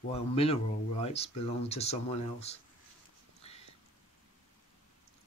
while mineral rights belong to someone else.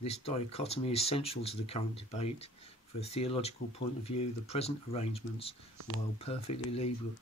This dichotomy is central to the current debate. From a theological point of view, the present arrangements, while perfectly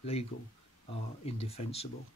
legal, are indefensible.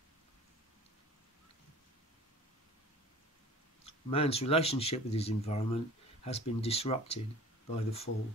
Man's relationship with his environment has been disrupted by the fall.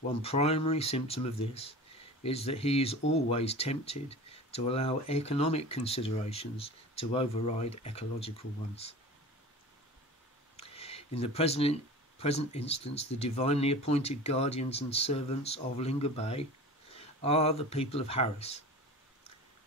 One primary symptom of this is that he is always tempted to allow economic considerations to override ecological ones. In the present instance, the divinely appointed guardians and servants of Linga Bay are the people of Harris.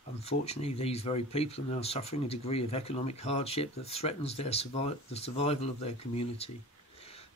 Unfortunately, these very people are now suffering a degree of economic hardship that threatens the survival of their community.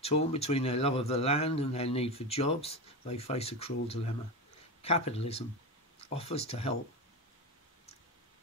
Torn between their love of the land and their need for jobs, they face a cruel dilemma. Capitalism offers to help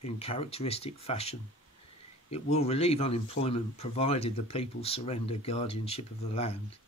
in characteristic fashion. It will relieve unemployment provided the people surrender guardianship of the land,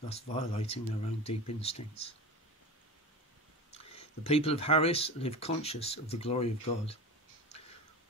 thus violating their own deep instincts. The people of Harris live conscious of the glory of God.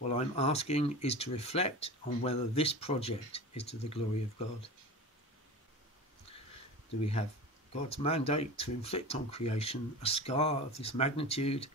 What I'm asking is to reflect on whether this project is to the glory of God. Do we have God's mandate to inflict on creation a scar of this magnitude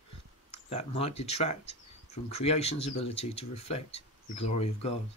that might detract from creation's ability to reflect the glory of God?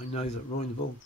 I know that Royneville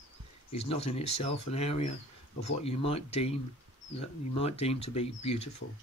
is not in itself an area of what you might deem to be beautiful.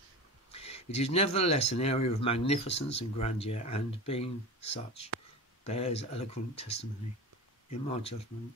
It is nevertheless an area of magnificence and grandeur, and being such, bears eloquent testimony, in my judgment,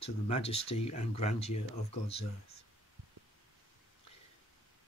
to the majesty and grandeur of God's earth.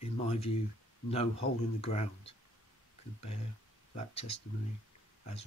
In my view, no hole in the ground could bear that testimony as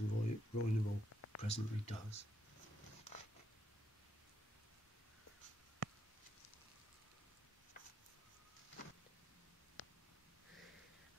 Royneville presently does.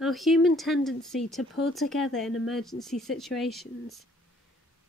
Our human tendency to pull together in emergency situations,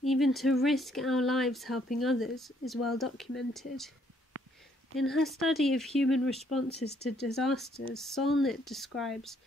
even to risk our lives helping others, is well documented. In her study of human responses to disasters, Solnit describes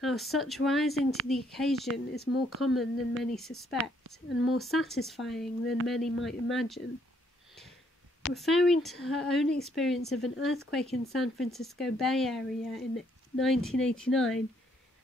how such rising to the occasion is more common than many suspect, and more satisfying than many might imagine. Referring to her own experience of an earthquake in San Francisco Bay Area in 1989,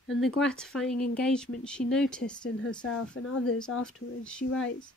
and the gratifying engagement she noticed in herself and others afterwards, she writes,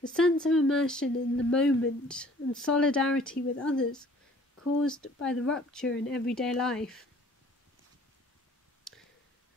"The sense of immersion in the moment and solidarity with others caused by the rupture in everyday life.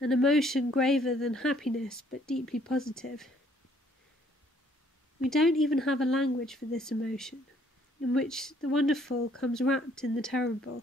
An emotion graver than happiness, but deeply positive. We don't even have a language for this emotion, in which the wonderful comes wrapped in the terrible,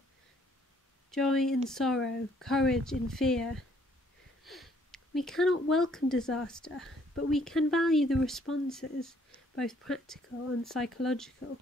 joy in sorrow, courage in fear. We cannot welcome disaster, but we can value the responses, both practical and psychological.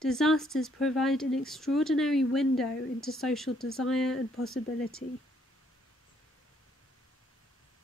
Disasters provide an extraordinary window into social desire and possibility.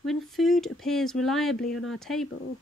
When food appears reliably on our tables,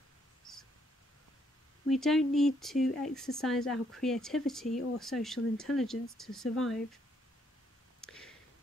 we don't need to exercise our creativity or social intelligence to survive.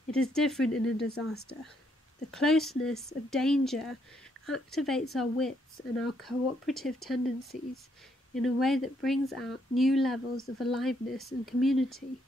It is different in a disaster. The closeness of danger activates our wits and our cooperative tendencies in a way that brings out new levels of aliveness and community.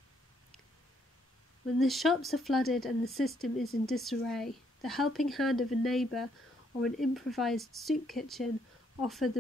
When the shops are flooded and the system is in disarray, the helping hand of a neighbour or an improvised soup kitchen offer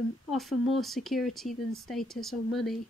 more security than status or money.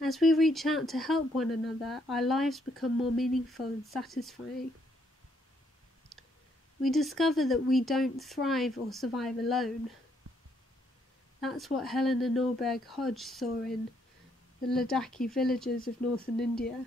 As we reach out to help one another, our lives become more meaningful and satisfying. We discover that we don't thrive or survive alone. That's what Helena Norberg Hodge saw in the Ladakhi villages of northern India.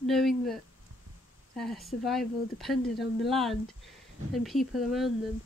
Knowing that their survival depended on the land and people around them,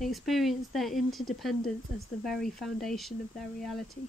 they experienced their interdependence as the very foundation of their reality.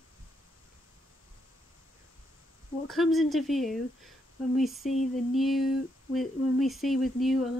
What comes into view when we see with new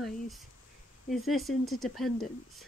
eyes is this interdependence.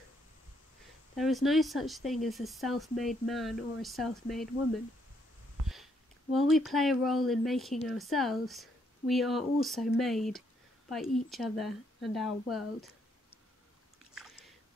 There is no such thing as a self-made man or a self-made woman. While we play a role in making ourselves, we are also made by each other and our world.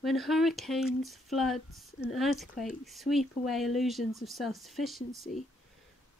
When hurricanes, floods, and earthquakes sweep away illusions of self-sufficiency,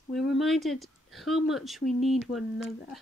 we're reminded how much we need one another,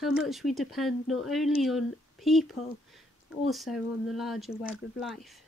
how much we depend not only on people, but also on the larger web of life.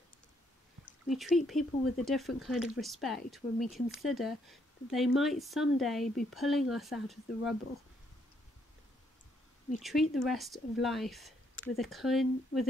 We treat people with a different kind of respect when we consider that they might someday be pulling us out of the rubble. We treat the rest of life with a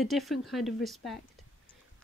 different kind of respect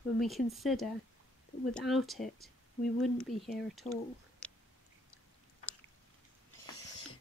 when we consider that without it we wouldn't be here at all.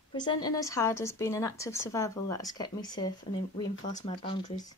Presenting as hard has been an act of survival that has kept me safe and reinforced my boundaries.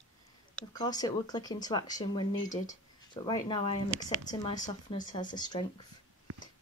Of course it will click into action when needed, but right now I am accepting my softness as a strength.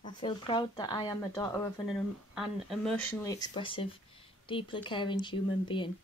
I feel proud that I am a daughter of an emotionally expressive, deeply caring human being.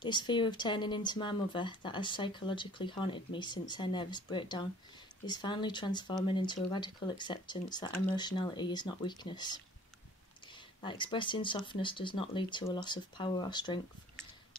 This fear of turning into my mother that has psychologically haunted me since her nervous breakdown is finally transforming into a radical acceptance that emotionality is not weakness. That expressing softness does not lead to a loss of power or strength,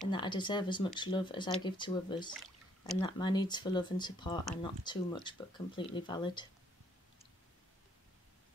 and that I deserve as much love as I give to others, and that my needs for love and support are not too much but completely valid.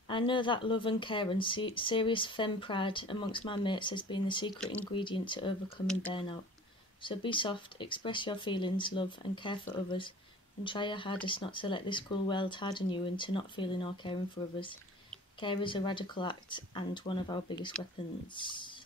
I know that love and care and serious femme pride amongst my mates has been the secret ingredient to overcoming burnout. So be soft, express your feelings, love and care for others, and try your hardest not to let this cruel world harden you into not feeling or caring for others. Care is a radical act and one of our biggest weapons.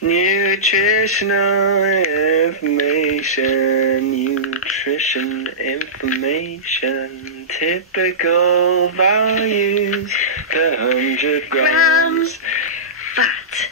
Nutrition information, typical values per 100 grams. Fat,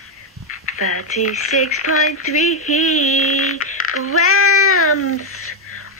36.3 grams,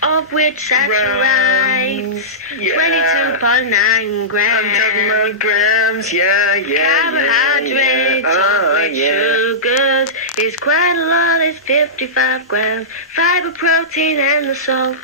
of which saccharides, 22.9 grams. I'm talking about grams, carbohydrates, of which sugars is quite a lot, it's 55 grams. Fiber, protein, and the salt,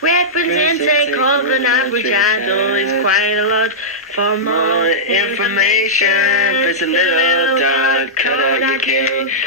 reference intake of an average idle is quite a lot. For more information, visit little.co.uk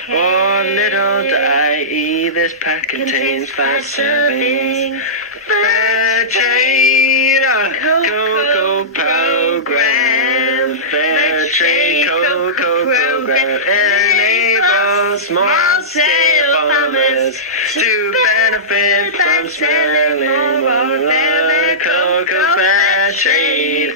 or little.ie. This pack contains 5 servings. Fair trade cocoa program. Fair trade cocoa program enables small-scale farmers to benefit from selling more of their cocoa. Fair trade.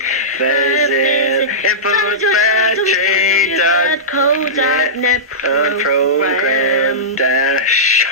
Visit infofairtrade.co.net program dash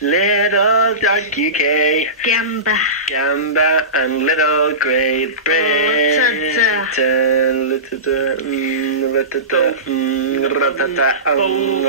little UK. Gamba. Gamba and little Great Britain.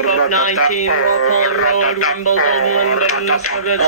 Bob 19, Walpole Road, Wimbledon, London,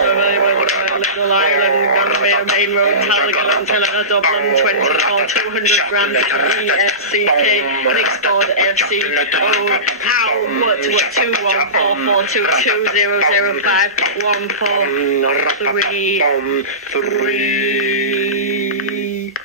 Little Ireland, Gambia, Main Road, Talgall, Antilla, Dublin, 24, 200 grand, ESCK, Nixford, FC, oh, how, what, 2144220051443.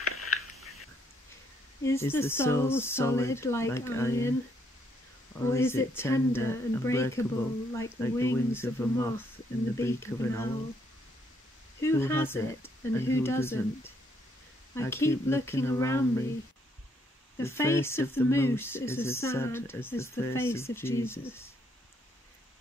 Is the soul solid like iron? Or is it tender and breakable like the wings of a moth in the beak of an owl? Who has it and who doesn't? I keep looking around me. The face of the moose is as sad as the face of Jesus.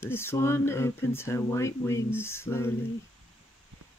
The swan opens her white wings slowly.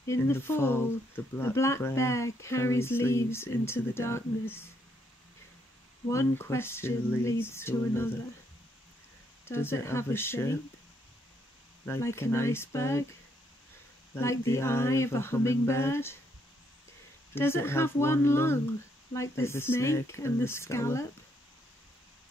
In the fall, the black bear carries leaves into the darkness. One question leads to another. Does it have a shape? Like an iceberg? Like the eye of a hummingbird? Does it have one lung, like the snake and the scallop?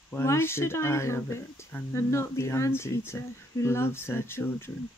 Why should I have it, and not the anteater who loves her children?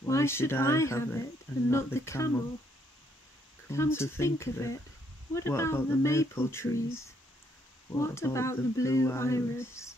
Why should I have it, and not the camel? Come to think of it, what about the maple trees? What about the blue iris?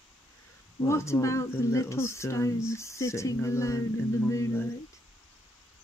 What about the little stones sitting alone in the moonlight?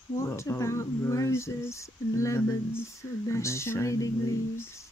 What about roses and lemons and their shining leaves?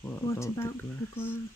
What about the grass?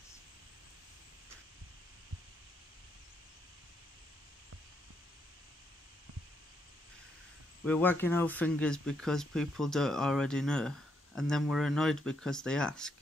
We're wagging our fingers because people don't already know, and then we're annoyed because they ask.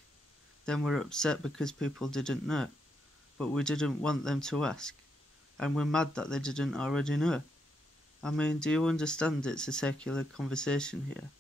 Then we're upset because people didn't know, but we didn't want them to ask, and we're mad that they didn't already know. I mean, do you understand it's a secular conversation here?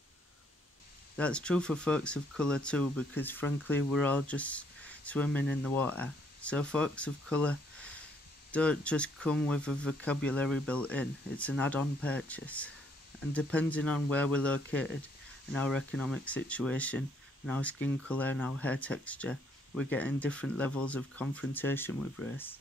That's true for folks of colour too, because frankly we're all just swimming in the water. So folks of colour don't just come with a vocabulary built in, it's an add-on purchase. And depending on where we're located, and our economic situation, and our skin colour and our hair texture, we're getting different levels of confrontation with race.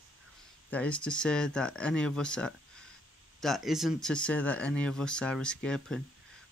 That is to say that any of us are... That isn't to say that any of us are escaping,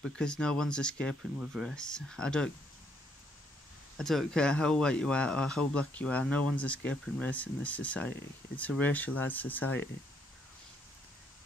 because no one's escaping with race. I don't care how white you are or how black you are, no one's escaping race in this society. It's a racialised society.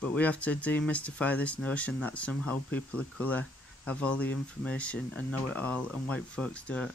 But we have to demystify this notion that somehow people of colour have all the information and know it all and white folks don't,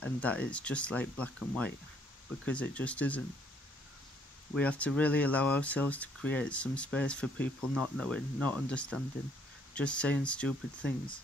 and that it's just like black and white, because it just isn't. We have to really allow ourselves to create some space for people not knowing, not understanding, just saying stupid things.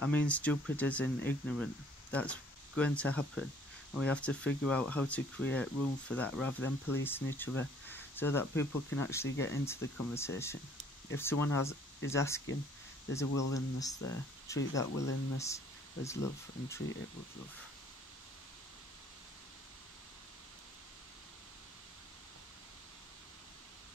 I mean stupid as in ignorant. That's going to happen, and we have to figure out how to create room for that rather than policing each other, so that people can actually get into the conversation. If someone is asking, there's a willingness there. Treat that willingness as love and treat it with love.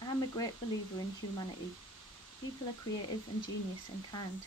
I'm a great believer in humanity. People are creative and genius and kind.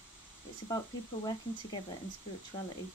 It's about people working together and spirituality.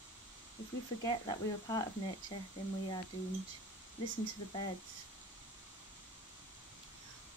If we forget that we are part of nature, then we are doomed. Listen to the birds.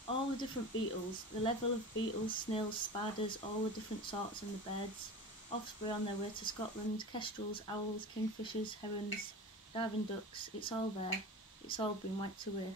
All the different beetles, the level of beetles, snails, spiders, all the different sorts and the birds, offspring on their way to Scotland, kestrels, owls, kingfishers, herons, diving ducks, it's all there. It's all been wiped away.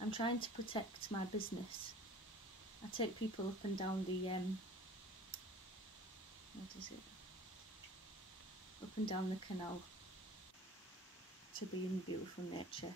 I'm trying to protect my business. I take people up and down the, up and down the canal to be in beautiful nature.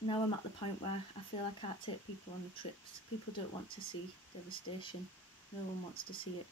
Now I'm at the point where I feel I can't take people on the trips. People don't want to see devastation. No one wants to see it.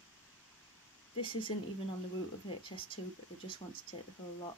This isn't even on the route of HS2, but they just want to take the whole lot.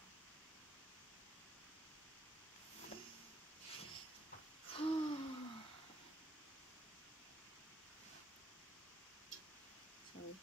Sorry.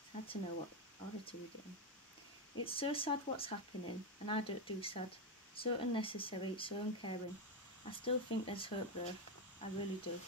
It's hard to know what order to read it in. It's so sad what's happening, and I don't do sad. So unnecessary, so uncaring. I still think there's hope though. I really do.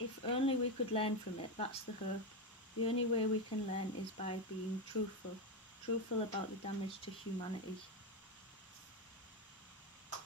If only we could learn from it, that's the hope. The only way we can learn is by being truthful about the damage to humanity.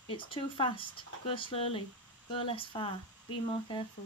It's too fast. Go slowly. Go less far. Be more careful.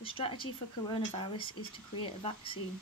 The strategy for coronavirus is to create a vaccine.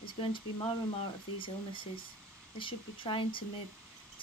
There's going to be more and more of these illnesses. They should be trying to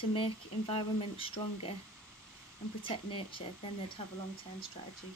make environment stronger and protect nature, then they'd have a long-term strategy.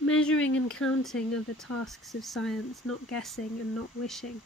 Measuring and counting are the tasks of science, not guessing and not wishing.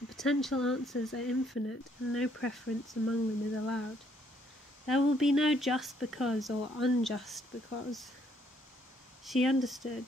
The potential answers are infinite, and no preference among them is allowed. There will be no just because or unjust because. She understood,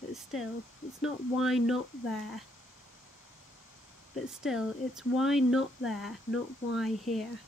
but still, it's not why not there. But still, it's why not there, not why here.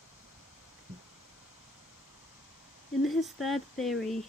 In his third theory,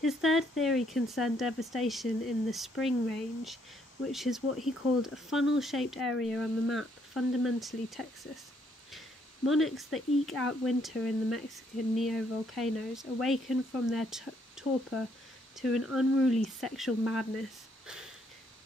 his third theory concerned devastation in the Spring Range, which is what he called a funnel-shaped area on the map, fundamentally Texas. Monarchs that eke out winter in the Mexican neovolcanoes awaken from their torpor to an unruly sexual madness.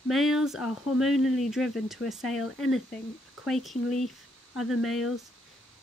Males are hormonally driven to assail anything, a quaking leaf, other males,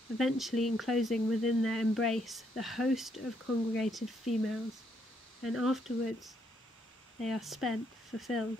eventually enclosing within their embrace the host of congregated females, and afterwards they are spent, fulfilled.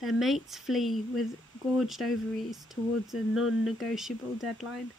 Their mates flee with gorged ovaries towards a non-negotiable deadline.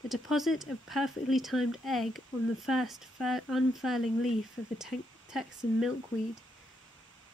The deposit of perfectly timed egg on the first unfurling leaf of the Texan milkweed,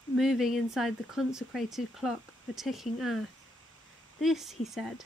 moving inside the consecrated clock of the ticking earth. This, he said,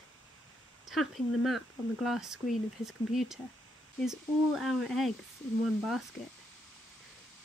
tapping the map on the glass screen of his computer, is all our eggs in one basket.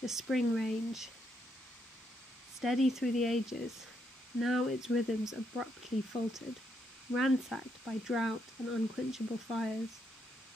The Spring Range, steady through the ages, now its rhythms abruptly faltered, ransacked by drought and unquenchable fires,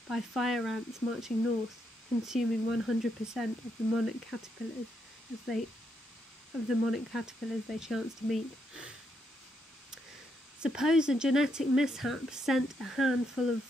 by fire ants marching north, consuming 100% of the monarch caterpillars they chance to meet. Suppose a genetic mishap sent a handful of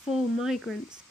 fall migrants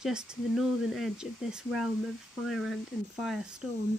just to the northern edge of this realm of fire ant and firestorm.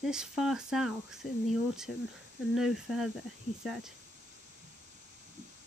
This far south in the autumn, and no further, he said,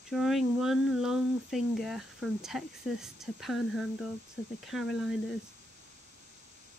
drawing one long finger from Texas to Panhandle to the Carolinas,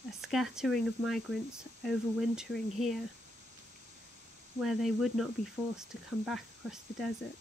a scattering of migrants overwintering here, where they would not be forced to come back across the desert.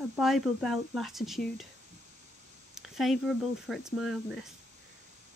A Bible Belt latitude, favourable for its mildness,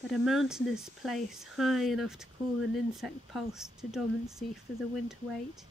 but a mountainous place high enough to cool an insect pulse to dormancy for the winter wait.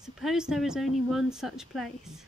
Suppose there is only one such place.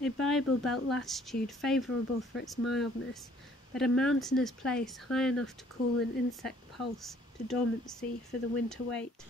A Bible Belt latitude favourable for its mildness, but a mountainous place high enough to cool an insect pulse to dormancy for the winter wait.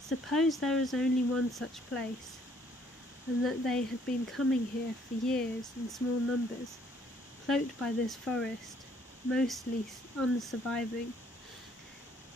Suppose there is only one such place, and that they had been coming here for years in small numbers, cloaked by this forest, mostly unsurviving,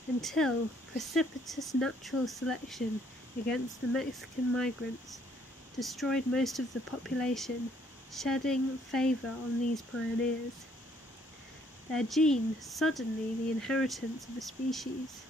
until precipitous natural selection against the Mexican migrants destroyed most of the population, shedding favour on these pioneers. Their gene, suddenly the inheritance of a species.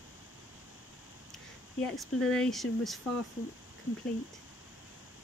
The explanation was far from complete.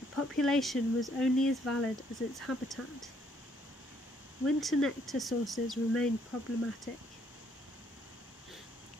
The population was only as valid as its habitat. Winter nectar sources remained problematic.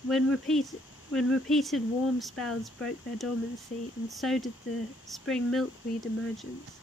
When repeated warm spells broke their dormancy, and so did the spring milkweed emergence,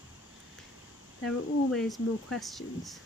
there were always more questions.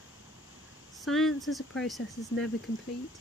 Science as a process is never complete.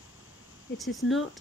It is not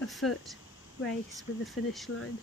a foot race with a finish line.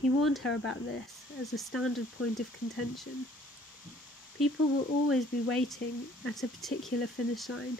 He warned her about this as a standard point of contention. People will always be waiting at a particular finish line.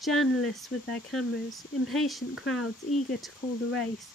Journalists with their cameras, impatient crowds eager to call the race,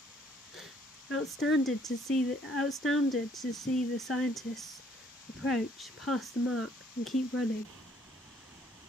astounded to see the scientists approach, pass the mark, and keep running.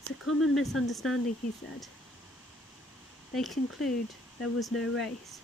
It's a common misunderstanding, he said. They conclude there was no race.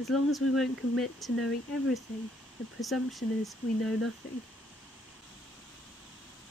As long as we won't commit to knowing everything, the presumption is we know nothing.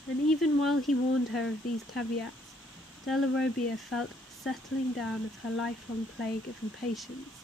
And even while he warned her of these caveats, Della Robbia felt a settling down of her lifelong plague of impatience.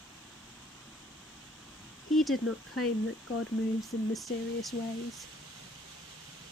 He did not claim that God moves in mysterious ways.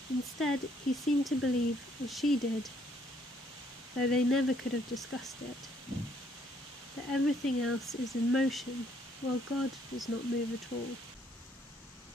Instead, he seemed to believe, as she did, though they never could have discussed it, that everything else is in motion, while God does not move at all.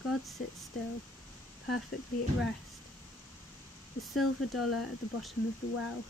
God sits still, perfectly at rest. The silver dollar at the bottom of the well.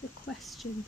The question.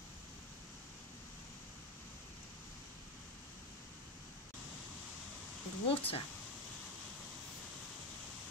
Water.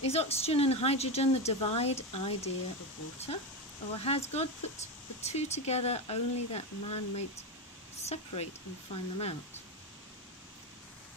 Is oxygen and hydrogen the divide idea of water? Or has God put the two together only that man might separate and find them out?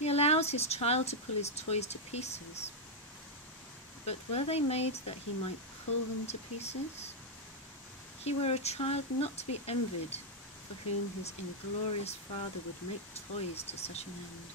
He allows his child to pull his toys to pieces, but were they made that he might pull them to pieces? He were a child not to be envied, for whom his inglorious father would make toys to such an end.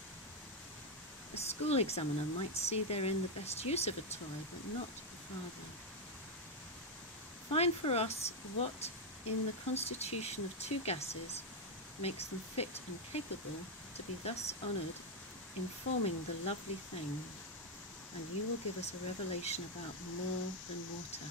A school examiner might see therein the best use of a toy, but not a father. Find for us what in the constitution of two gases makes them fit and capable to be thus honoured in forming the lovely thing, and you will give us a revelation about more than water,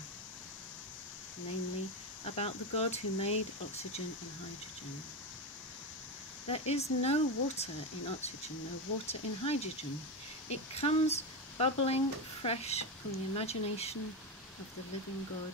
namely, about the God who made oxygen and hydrogen. There is no water in oxygen, no water in hydrogen. It comes bubbling fresh from the imagination of the living God,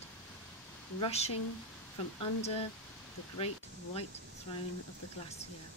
rushing from under the great white throne of the glacier.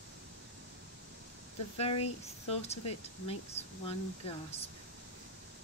The very thought of it makes one gasp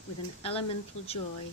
with an elemental joy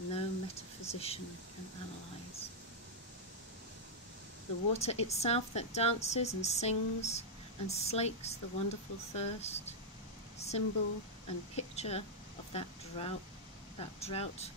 no metaphysician can analyse. The water itself that dances and sings and slakes the wonderful thirst, symbol and picture of that drought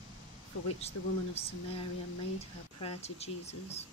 for which the woman of Samaria made her prayer to Jesus.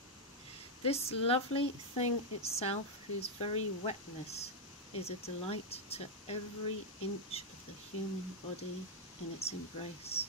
This lovely thing itself, whose very wetness is a delight to every inch of the human body in its embrace.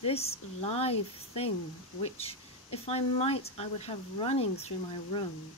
This live thing which, if I might, I would have running through my room,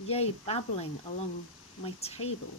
yea, babbling along my table.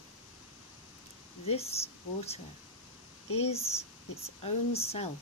This water is its own self,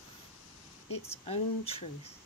its own truth,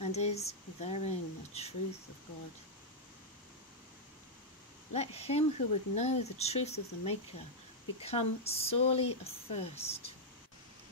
and is therein the truth of God. Let him who would know the truth of the Maker become sorely athirst,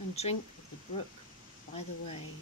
and drink of the brook by the way,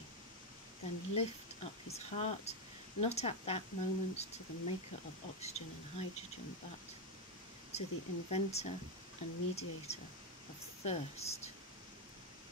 then lift up his heart, not at that moment to the maker of oxygen and hydrogen, but to the inventor and mediator of thirst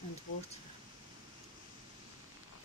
and water,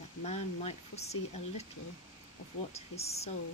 that man might foresee a little of what his soul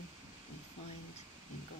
may find in God.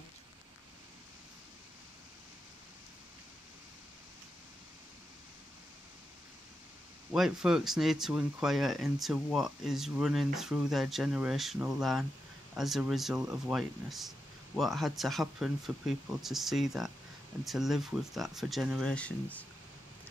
White folks need to inquire into what is running through their generational line as a result of whiteness. What had to happen for people to see that and to live with that for generations?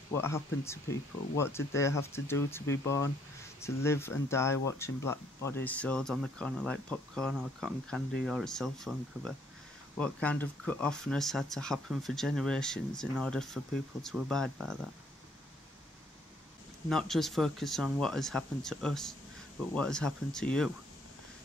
What happened to people? What did they have to do to be born, to live and die watching black bodies sold on the corner like popcorn or cotton candy or a cell phone cover? What kind of cut-offness had to happen for generations in order for people to abide by that? Not just focus on what has happened to us, but what has happened to you.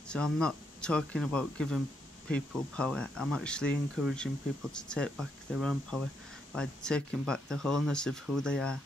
So I'm not talking about giving people power. I'm actually encouraging people to take back their own power by taking back the wholeness of who they are,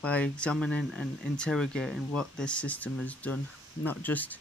by examining and interrogating what this system has done, not just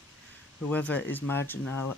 to whoever is marginalised,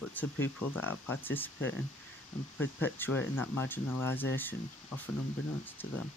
but to people that are participating and perpetuating that marginalisation, often unbeknownst to them.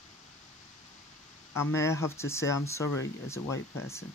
I may have to say I'm sorry as a white person.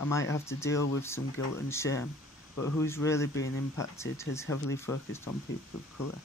I might have to deal with some guilt and shame, but who's really being impacted has heavily focused on people of colour,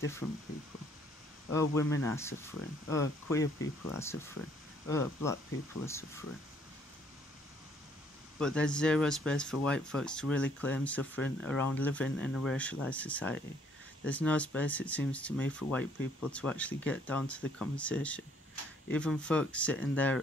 different people. Oh, women are suffering. Oh, queer people are suffering. Oh, black people are suffering. But there's zero space for white folks to really claim suffering around living in a racialised society. There's no space, it seems to me, for white people to actually get down to the conversation. Even folks sitting there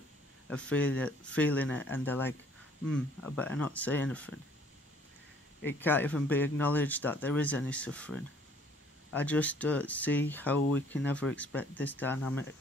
are feeling it and they're like, I better not say anything. It can't even be acknowledged that there is any suffering. I just don't see how we can ever expect this dynamic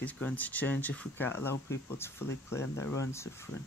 is going to change if we can't allow people to fully claim their own suffering.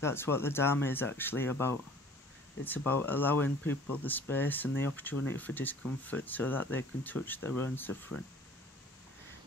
That's what the Dharma is actually about. It's about allowing people the space and the opportunity for discomfort so that they can touch their own suffering.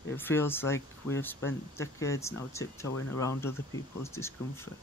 It feels like we have spent decades now tiptoeing around other people's discomfort.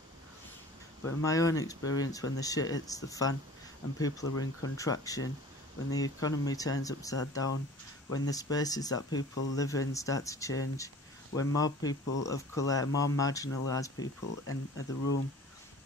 But in my own experience, when the shit hits the fan and people are in contraction, when the economy turns upside down, when the spaces that people live in start to change, when more people of colour, more marginalised people enter the room,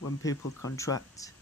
when people contract,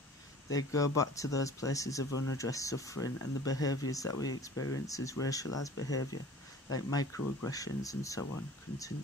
they go back to those places of unaddressed suffering, and the behaviours that we experience as racialised behaviour, like microaggressions and so on, continue.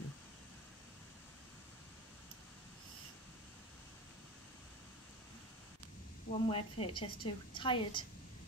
One word for HS2, tired,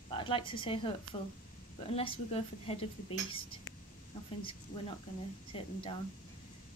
but I'd like to say hopeful, but unless we go for the head of the beast, we're not going to take them down.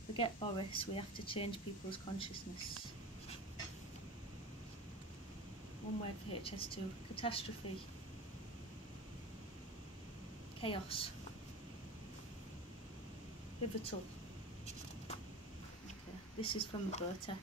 Forget Boris, we have to change people's consciousness. One word for HS2, catastrophe, chaos, pivotal. Okay, this is from Roberta.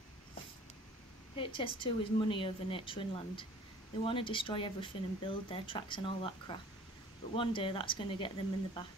HS2 is money over nature and land. They want to destroy everything and build their tracks and all that crap. But one day that's going to get them in the back.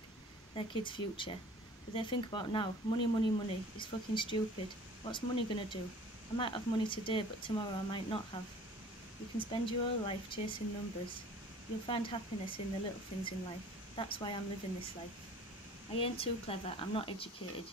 Their kids' future. But they think about now, money, money, money. It's fucking stupid. What's money going to do? I might have money today, but tomorrow I might not have. You can spend your whole life chasing numbers. You'll find happiness in the little things in life. That's why I'm living this life. I ain't too clever, I'm not educated,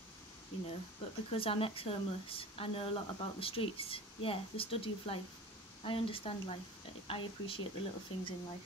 you know, but because I'm ex-homeless, I know a lot about the streets. Yeah, the study of life. I understand life. I appreciate the little things in life.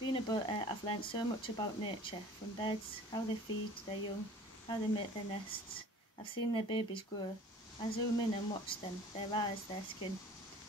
Being a boater, I've learnt so much about nature, from birds, how they feed their young, how they make their nests. I've seen their babies grow. I zoom in and watch them, their eyes, their skin,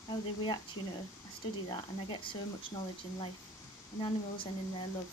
how they react, you know. I study that and I get so much knowledge in life, in animals and in their love.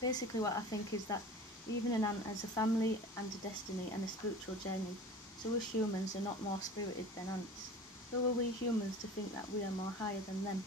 Basically what I think is that even an ant has a family and a destiny and a spiritual journey, so us humans are not more spirited than ants. Who are we humans to think that we are more higher than them?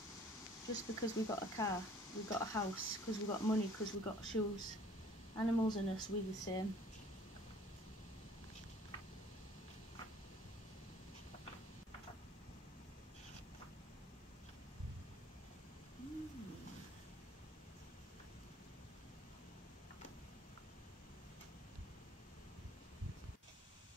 Just because we got a car, we got a house, because we got money, because we got shoes. Animals and us, we the same.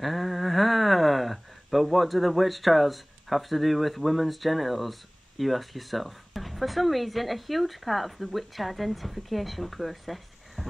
Aha! But what do the witch trials have to do with women's genitals, you ask yourself? For some reason, a huge part of the witch identification process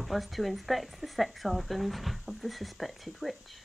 was to inspect the sex organs of the suspected witch.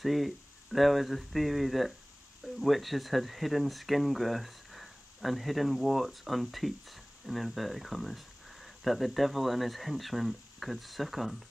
See, there was a theory that witches had hidden skin growths and hidden warts on teats, in inverted commas, that the devil and his henchmen could suck on.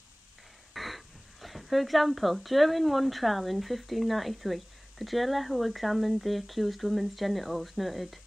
For example, during one trial in 1593, the jailer who examined the accused woman's genitals noted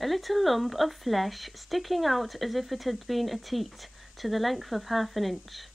a little lump of flesh sticking out as if it had been a teat to the length of ½ inch.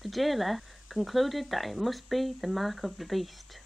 The jailer concluded that it must be the mark of the beast.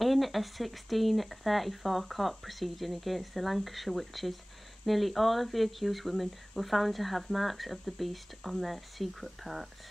In a 1634 court proceeding against the Lancashire witches, nearly all of the accused women were found to have marks of the beast on their secret parts.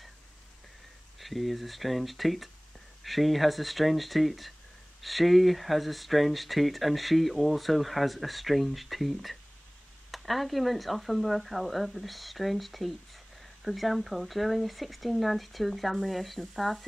She is a strange teat. She has a strange teat. She has a strange teat, and she also has a strange teat. Arguments often broke out over the strange teats. For example, during a 1692 examination of 5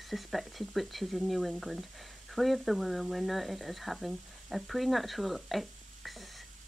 suspected witches in New England, 3 of the women were noted as having a preternatural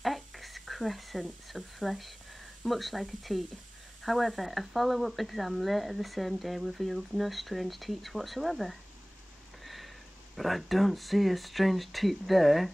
excrescence of flesh, much like a teat. However, a follow-up exam later the same day revealed no strange teats whatsoever. But I don't see a strange teat there.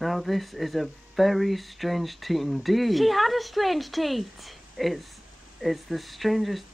Now this is a very strange teeth indeed. She had a strange teeth. It's the strangest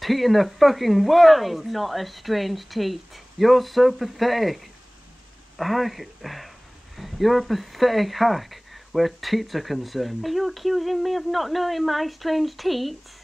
teeth in the fucking That is world. not a strange teeth. You're so pathetic. You're a pathetic hack where teats are concerned. Are you accusing me of not knowing my strange teeth?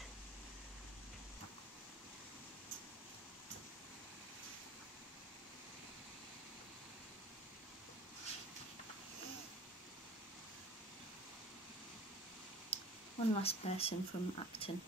One last person from Acton.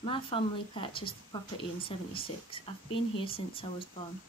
My family purchased the property in '76. I've been here since I was born.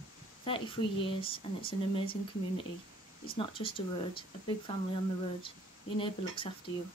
33 years, and it's an amazing community. It's not just a road, a big family on the road. Your neighbour looks after you.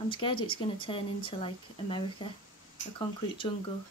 I'm scared it's going to turn into like America, a concrete jungle.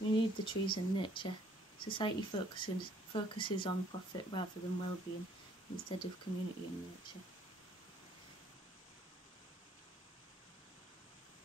We need the trees and nature. Society focuses on profit rather than well-being, instead of community and nature.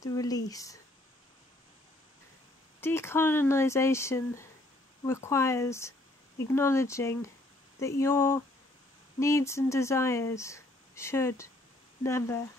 The release. Decolonisation requires acknowledging that your needs and desires should never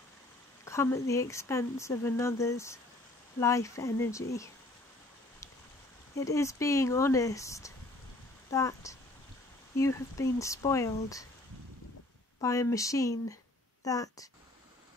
come at the expense of another's life energy. It is being honest that you have been spoiled by a machine that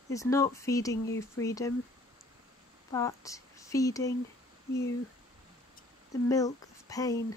is not feeding you freedom, but feeding you the milk of pain.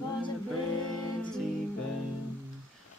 Was a pretty bird,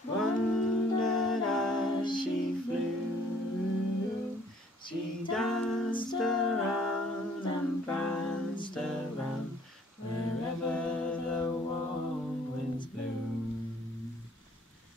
wondered as she flew. She danced around and pranced around wherever the warm winds blew.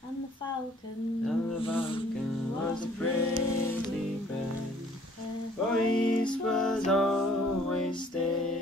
And the falcon was a pretty bird. Her voice was always still.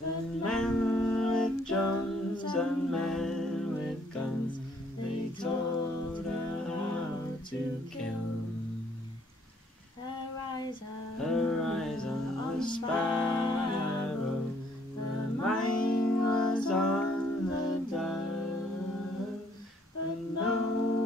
The men with drums and men with guns, they told her how to kill. Her eyes on the sparrow, her mind was on the dove. But no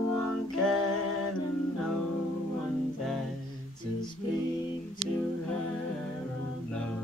one cared and no one dared to speak to her of love.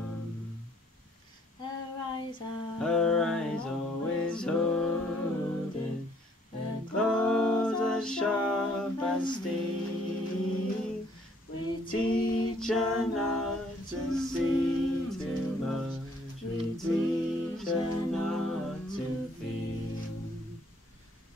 Her eyes always holding, her claws are sharp as steel. We teach her not to see too much, we teach her not to feel.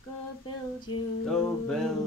Go build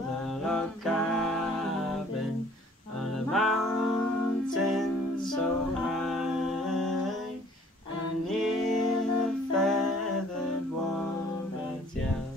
a log cabin on a mountain so high, and hear the feathered warblers yell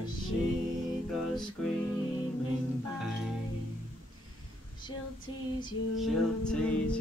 as she goes screaming by. She'll tease you, she'll please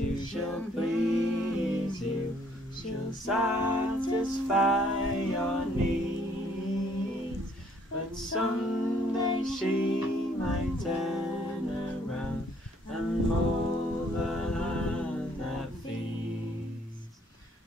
you, she'll satisfy your needs. But someday she might turn around and mold the hand that feeds.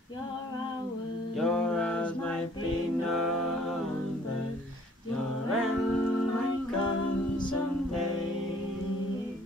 Your hours might be numbered, your end might come someday.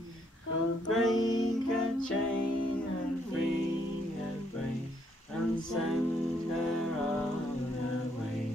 Go break a chain and free her brain and send her on her way.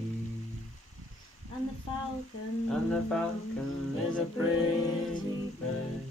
And the falcon is a pretty bird,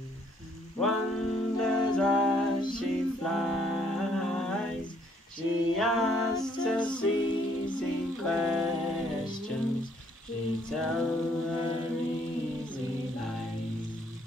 wonders as she flies. She asks us easy questions, we tell her easy lies.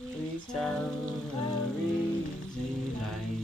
We tell her easy lies.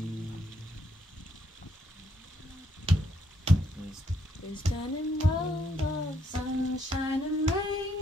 This turning world of sunshine and rain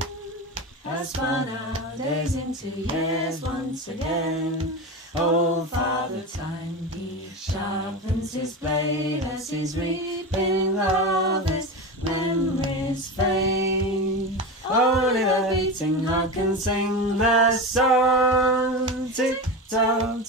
has spun out days into years once again. Old Father Time, he sharpens his blade as he's reaping the harvest. Memories fade. Only the beating heart can sing the song. Tick tock,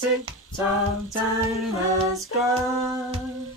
time has gone.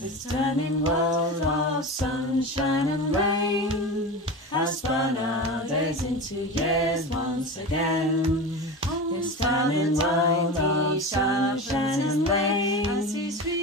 This turning world of sunshine and rain has spun our days into years once again. This turning world of sunshine and rain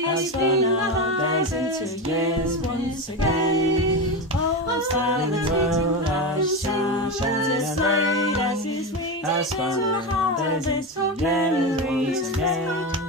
has spun our days into years once again. This turning world of sunshine and rain has spun our days into years once again.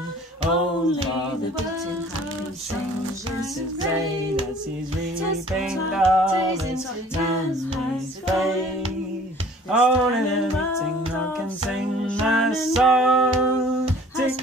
Only the beating heart sings his blade as he's reaping harvest. Memories fade. Only the beating heart can sing that song. Tick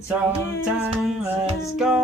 tock, time has gone.